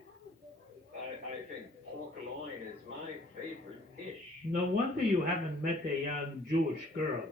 I think pork loin is my favorite dish. No wonder you haven't met a young Jewish girl.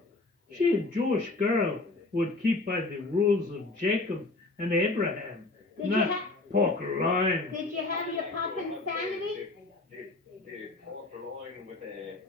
She, a Jewish girl, would keep by the rules of Jacob and Abraham, not pork loin. Did you have your pop insanity? The pork loin with a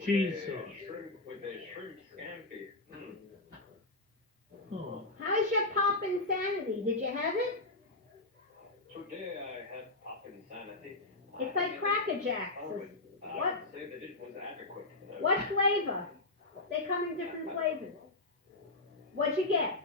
Cheese sauce. With a shrimp scampi. Oh. How's your pop insanity? Did you have it? Today I had pop insanity. It's like Cracker Jacks. I would say that it was adequate. What flavor? They come in different flavors. What'd you get?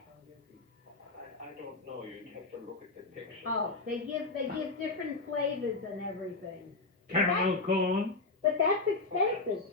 I don't know. You'd have have to look at the picture. Oh, they give different flavors and everything. Caramel corn. But that's expensive.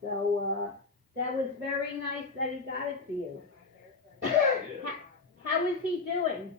So, that was very nice that he got it for you. Yeah. How is he doing?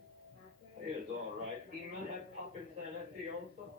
It's all right. Ema had pop insanity also.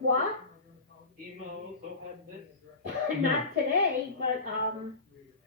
What? Ema also had this. Not today, but,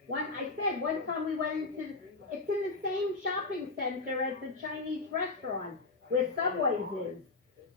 one time we went into, it's in the same shopping center as the Chinese restaurant where Subway's is.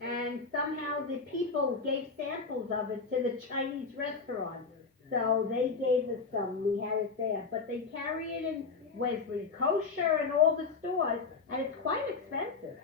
And somehow the people gave samples of it to the Chinese restaurant. So they gave us some, we had it there. But they carry it in Wesley Kosher and all the stores, and it's quite expensive.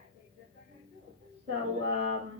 So,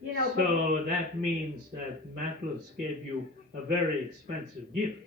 you know. So that means that Matlos gave you a very expensive gift.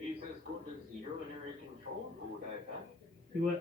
It's as good as urinary control food, I bet. You,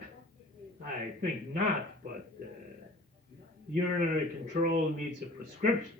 I think not, but urinary control needs a prescription.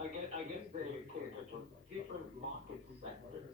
I guess they cater to different market sectors.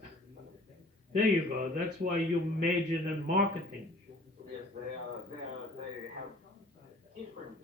There you go. That's why you majored in marketing. Yes, they have different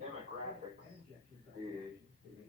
demographics.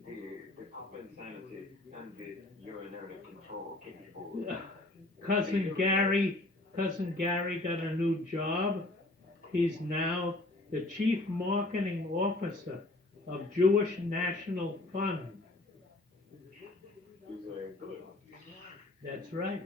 The pop insanity and the urinary control people. Cousin Gary got a new job. He's now the chief marketing officer of Jewish National Fund. He's very good. That's right.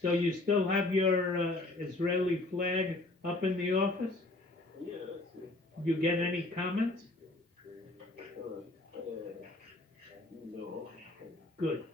So you still have your Israeli flag up in the office? Yes. You get any comments? No. Good.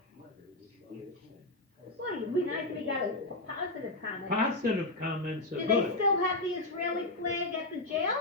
Well, it'd be nice if we got a positive comment. Positive comments are Do good. they still have the Israeli flag at the jail?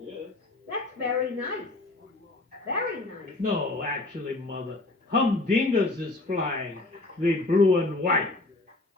Yes. That's very nice. Very nice. No, actually, Mother. Humdingers is flying the blue and white.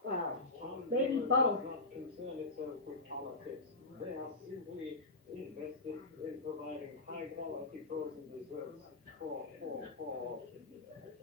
Well, maybe both. Not concerned itself with politics. They are simply invested in providing high quality frozen desserts for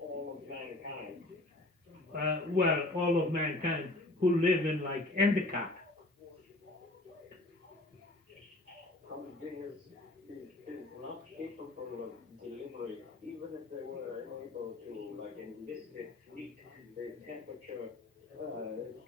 all of mankind. Well, all of mankind who live in like Endicott. Humdinger is not capable of delivery, even if they were able to like enlist it, meet the temperature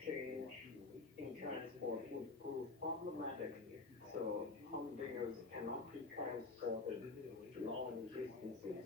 change in transport would prove problematic. So humdingers cannot be transported long distances.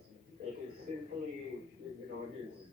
It is simply, it is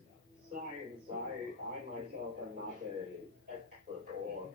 science. I myself am not an expert or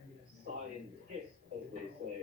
scientist, as they say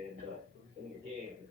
in the game.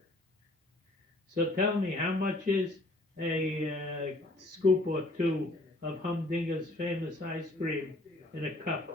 So tell me, how much is a scoop or two of Humdinger's famous ice cream in a cup?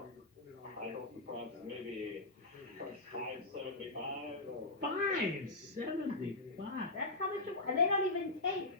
I don't know, perhaps maybe $5.75 or $5.75. That's how much, and they don't even take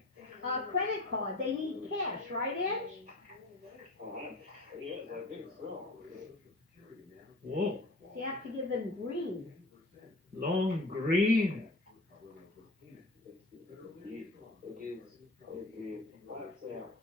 a credit card. They need cash, right, Ange? yes, I think so. Whoa, So you have to give them green. long green.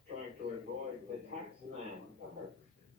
Trying to avoid the tax man.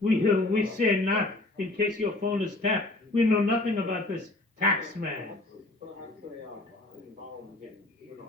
We say not in case your phone is tapped. We know nothing about this tax man. Perhaps they are involved in,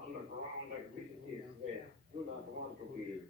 underground activities. They do not want to be,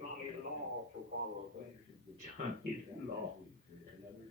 Johnny Law to follow them. Johnny Law.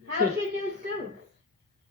How's your new suits?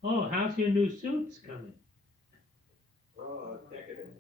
Oh, how's your new suits coming? Oh, decadent.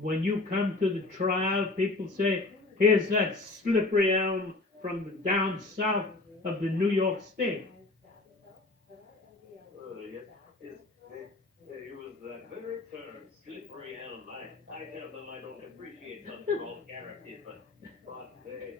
When you come to the trial, people say, here's that slippery elm from down south of the New York State. Yes, they use that very term, slippery elm. I tell them I don't appreciate such vulgarity, but they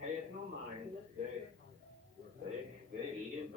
pay it no mind. They live a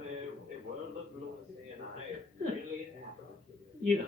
world of lunacy, and I really inhabit it. Yeah.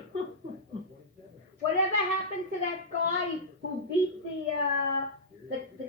Whatever happened to that guy who beat the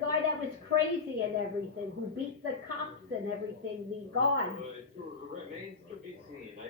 guy that was crazy and everything, who beat the cops and everything, the guards? It remains to be seen. I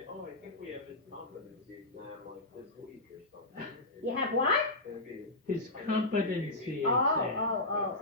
think we have his competency exam like this week or something. You have what? Maybe. His competency Oh, exam. I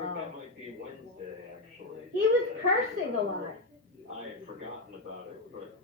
think that might be Wednesday, actually. He was cursing a lot. I had forgotten about it, but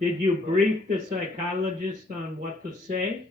Did you brief the psychologist on what to say?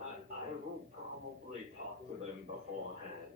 I will probably talk to them beforehand.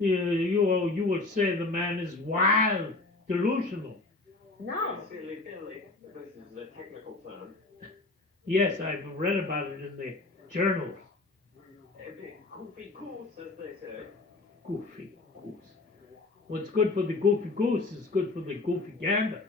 You will say the man is wild, delusional. No. Silly Billy, this is the technical term. Yes, I've read about it in the journals. A big goofy goose, as they say. Goofy goose. What's good for the goofy goose is good for the goofy gander.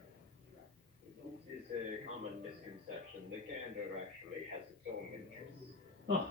This is a common misconception. The gander actually has its own interests. Oh.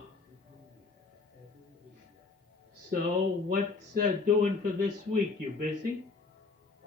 So, what's doing for this week? You busy?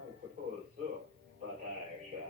I suppose so, but I shall,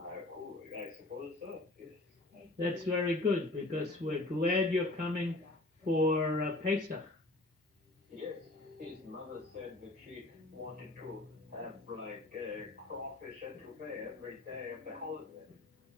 I suppose so, yes. That's very good because we're glad you're coming for Pesach. Yes, his mother said that she wanted to have like crawfish etouffee every day of the holiday.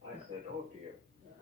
I said, oh dear.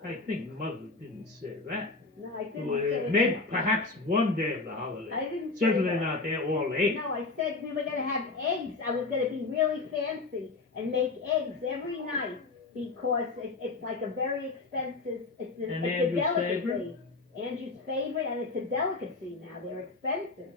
I think mother didn't say that. No, I didn't Well, say maybe that. perhaps one day of the holiday. I didn't say Certainly that. not there all eight. No, I said we were gonna have eggs. I was gonna be really fancy and make eggs every night because it's like a very expensive, it's And a Andrew's delicacy. favorite? Andrew's favorite, and it's a delicacy now. They're expensive.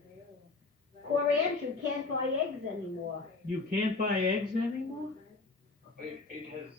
Poor Andrew can't buy eggs anymore. You can't buy eggs anymore? It has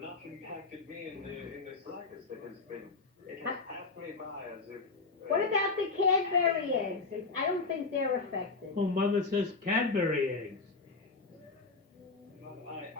not impacted me in the slightest. It has passed me by as if. What about the Cadbury eggs? I don't think they're affected. Oh, mother says Cadbury eggs.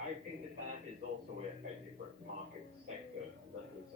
I think that is also a different market sector. That is,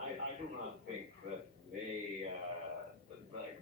I do not think that they,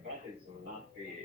that is not the,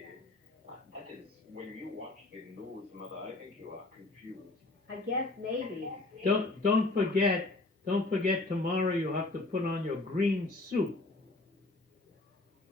that is, when you watch the news, mother, I think you are confused. I guess maybe. Don't forget tomorrow you have to put on your green suit.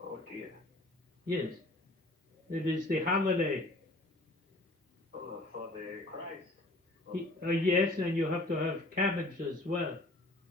Oh dear. Yes. It is the holiday. Oh, for the Christ. Yes, and you have to have cabbage as well.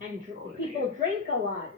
And people drink a lot.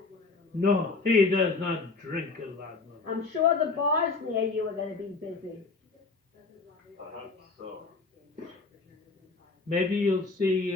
No, he does not drink a lot, mother. I'm sure the bars near you are gonna be busy. Perhaps so. Maybe you'll see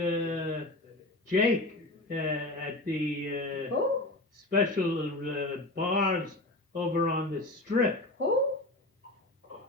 Jake at the Who? special bars over on the strip. Who?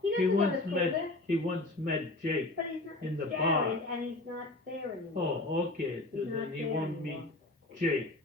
He doesn't once go to met there. he once met Jake But he's not in the there, bar. and he's not there anymore. Oh, okay. So He's then not he there won't anymore. meet Jake.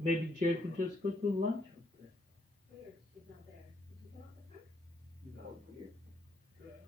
Maybe Jake will just go to lunch with them.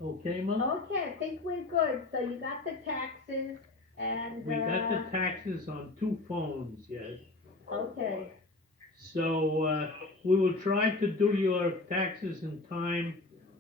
Okay, Mom? Okay, I think we're good. So you got the taxes and, We got the taxes on 2 phones, yes. okay. So we will try to do your taxes in time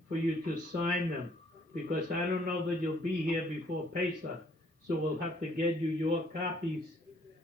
for you to sign them, because I don't know that you'll be here before Pesach. So we'll have to get you your copies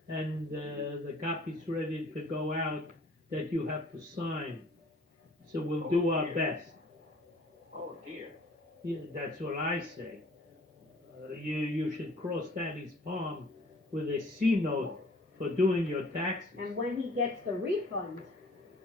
and the copies ready to go out that you have to sign. So we'll do our best. Oh dear. Yeah, that's what I say. You should cross Daddy's palm with a C note for doing your taxes. And when he gets the refund,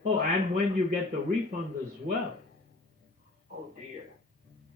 Oh, and when you get the refund as well. Oh dear.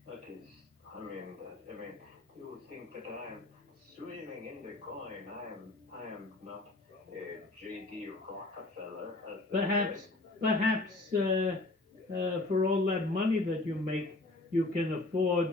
That is, I mean, you think that I am swimming in the coin. I am not a J.D. Rockefeller. As they Perhaps for all that money that you make, you can afford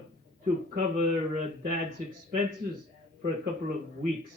to cover Dad's expenses for a couple of weeks.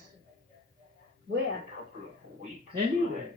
where? couple of weeks. Anyway,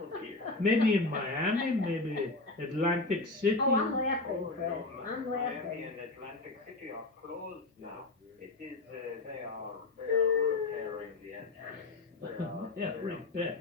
Oh dear. maybe in Miami, maybe Atlantic City. Oh, I'm laughing, Oh, Fred. no, I'm Miami laughing. and Atlantic City are closed now. It is, they are repairing the entrance. Yeah, right there.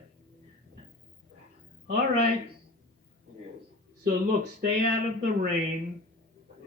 All right. Yes, So look, stay out of the rain,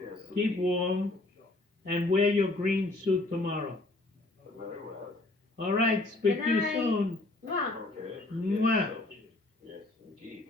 yes. keep warm, and wear your green suit tomorrow. Very well. All right, speak to you Good night. soon. Mwah. Okay. Mwah. Yes, indeed.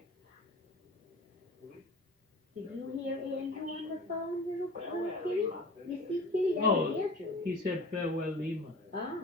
Did you hear Andrew on the phone, little Farewell, kitty? Emma. You see, kitty, that Oh. was Andrew. He said farewell, Lima. Ah.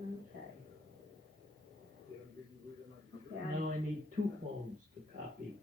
Okay. Okay. Now I need 2 phones to copy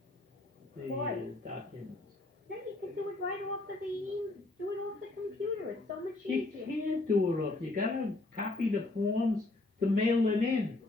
the Why? documents. Then you can do it right off of do it off the computer, it's so much You easier. can't do it off, you gotta copy the forms to mail it in.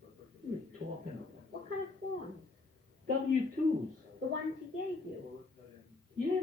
What are you talking about? What kind of forms? W-2s, The ones he gave you? yeah.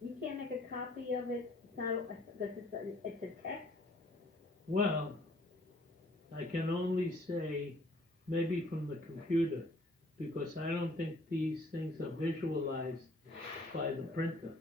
You can't make a copy of it, it's not, because it's a text? Well, I can only say maybe from the computer, because I don't think these things are visualized by the printer.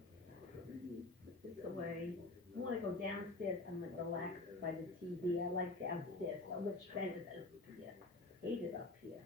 Put this away. I wanna go downstairs and like relax by the TV, I like downstairs so much better than up here. Hate it up here.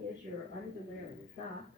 Here's your underwear and socks.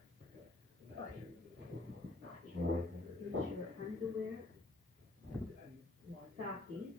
Here's your underwear and stockings.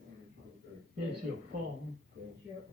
Here's your phone. Here's your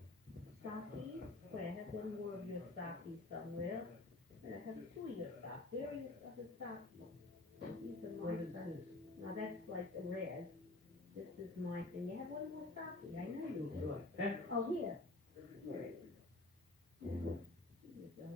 stockings. Wait, I have one more of your stockings somewhere. And I have two of your stockings. Where are your other stockings? These are my stockings. Now that's like the red. This is my thing. You have one more stocking. I know you do. Oh, here. Here it is. Here you go.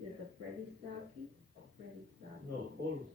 There's a Freddie stocking. Freddie stocking. No, photos.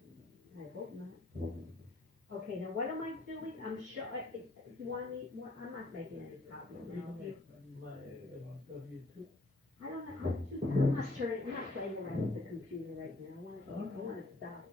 I hope not. Okay, now what am I doing? I'm sure, you want me, I'm not making any copies now. My W-2. I don't know, I'm not sure, I'm not playing around with the computer right now. I wanna stop.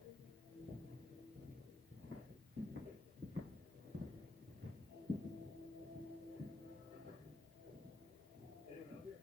Anyone out there?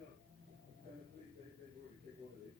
No. Please, they've already taken over the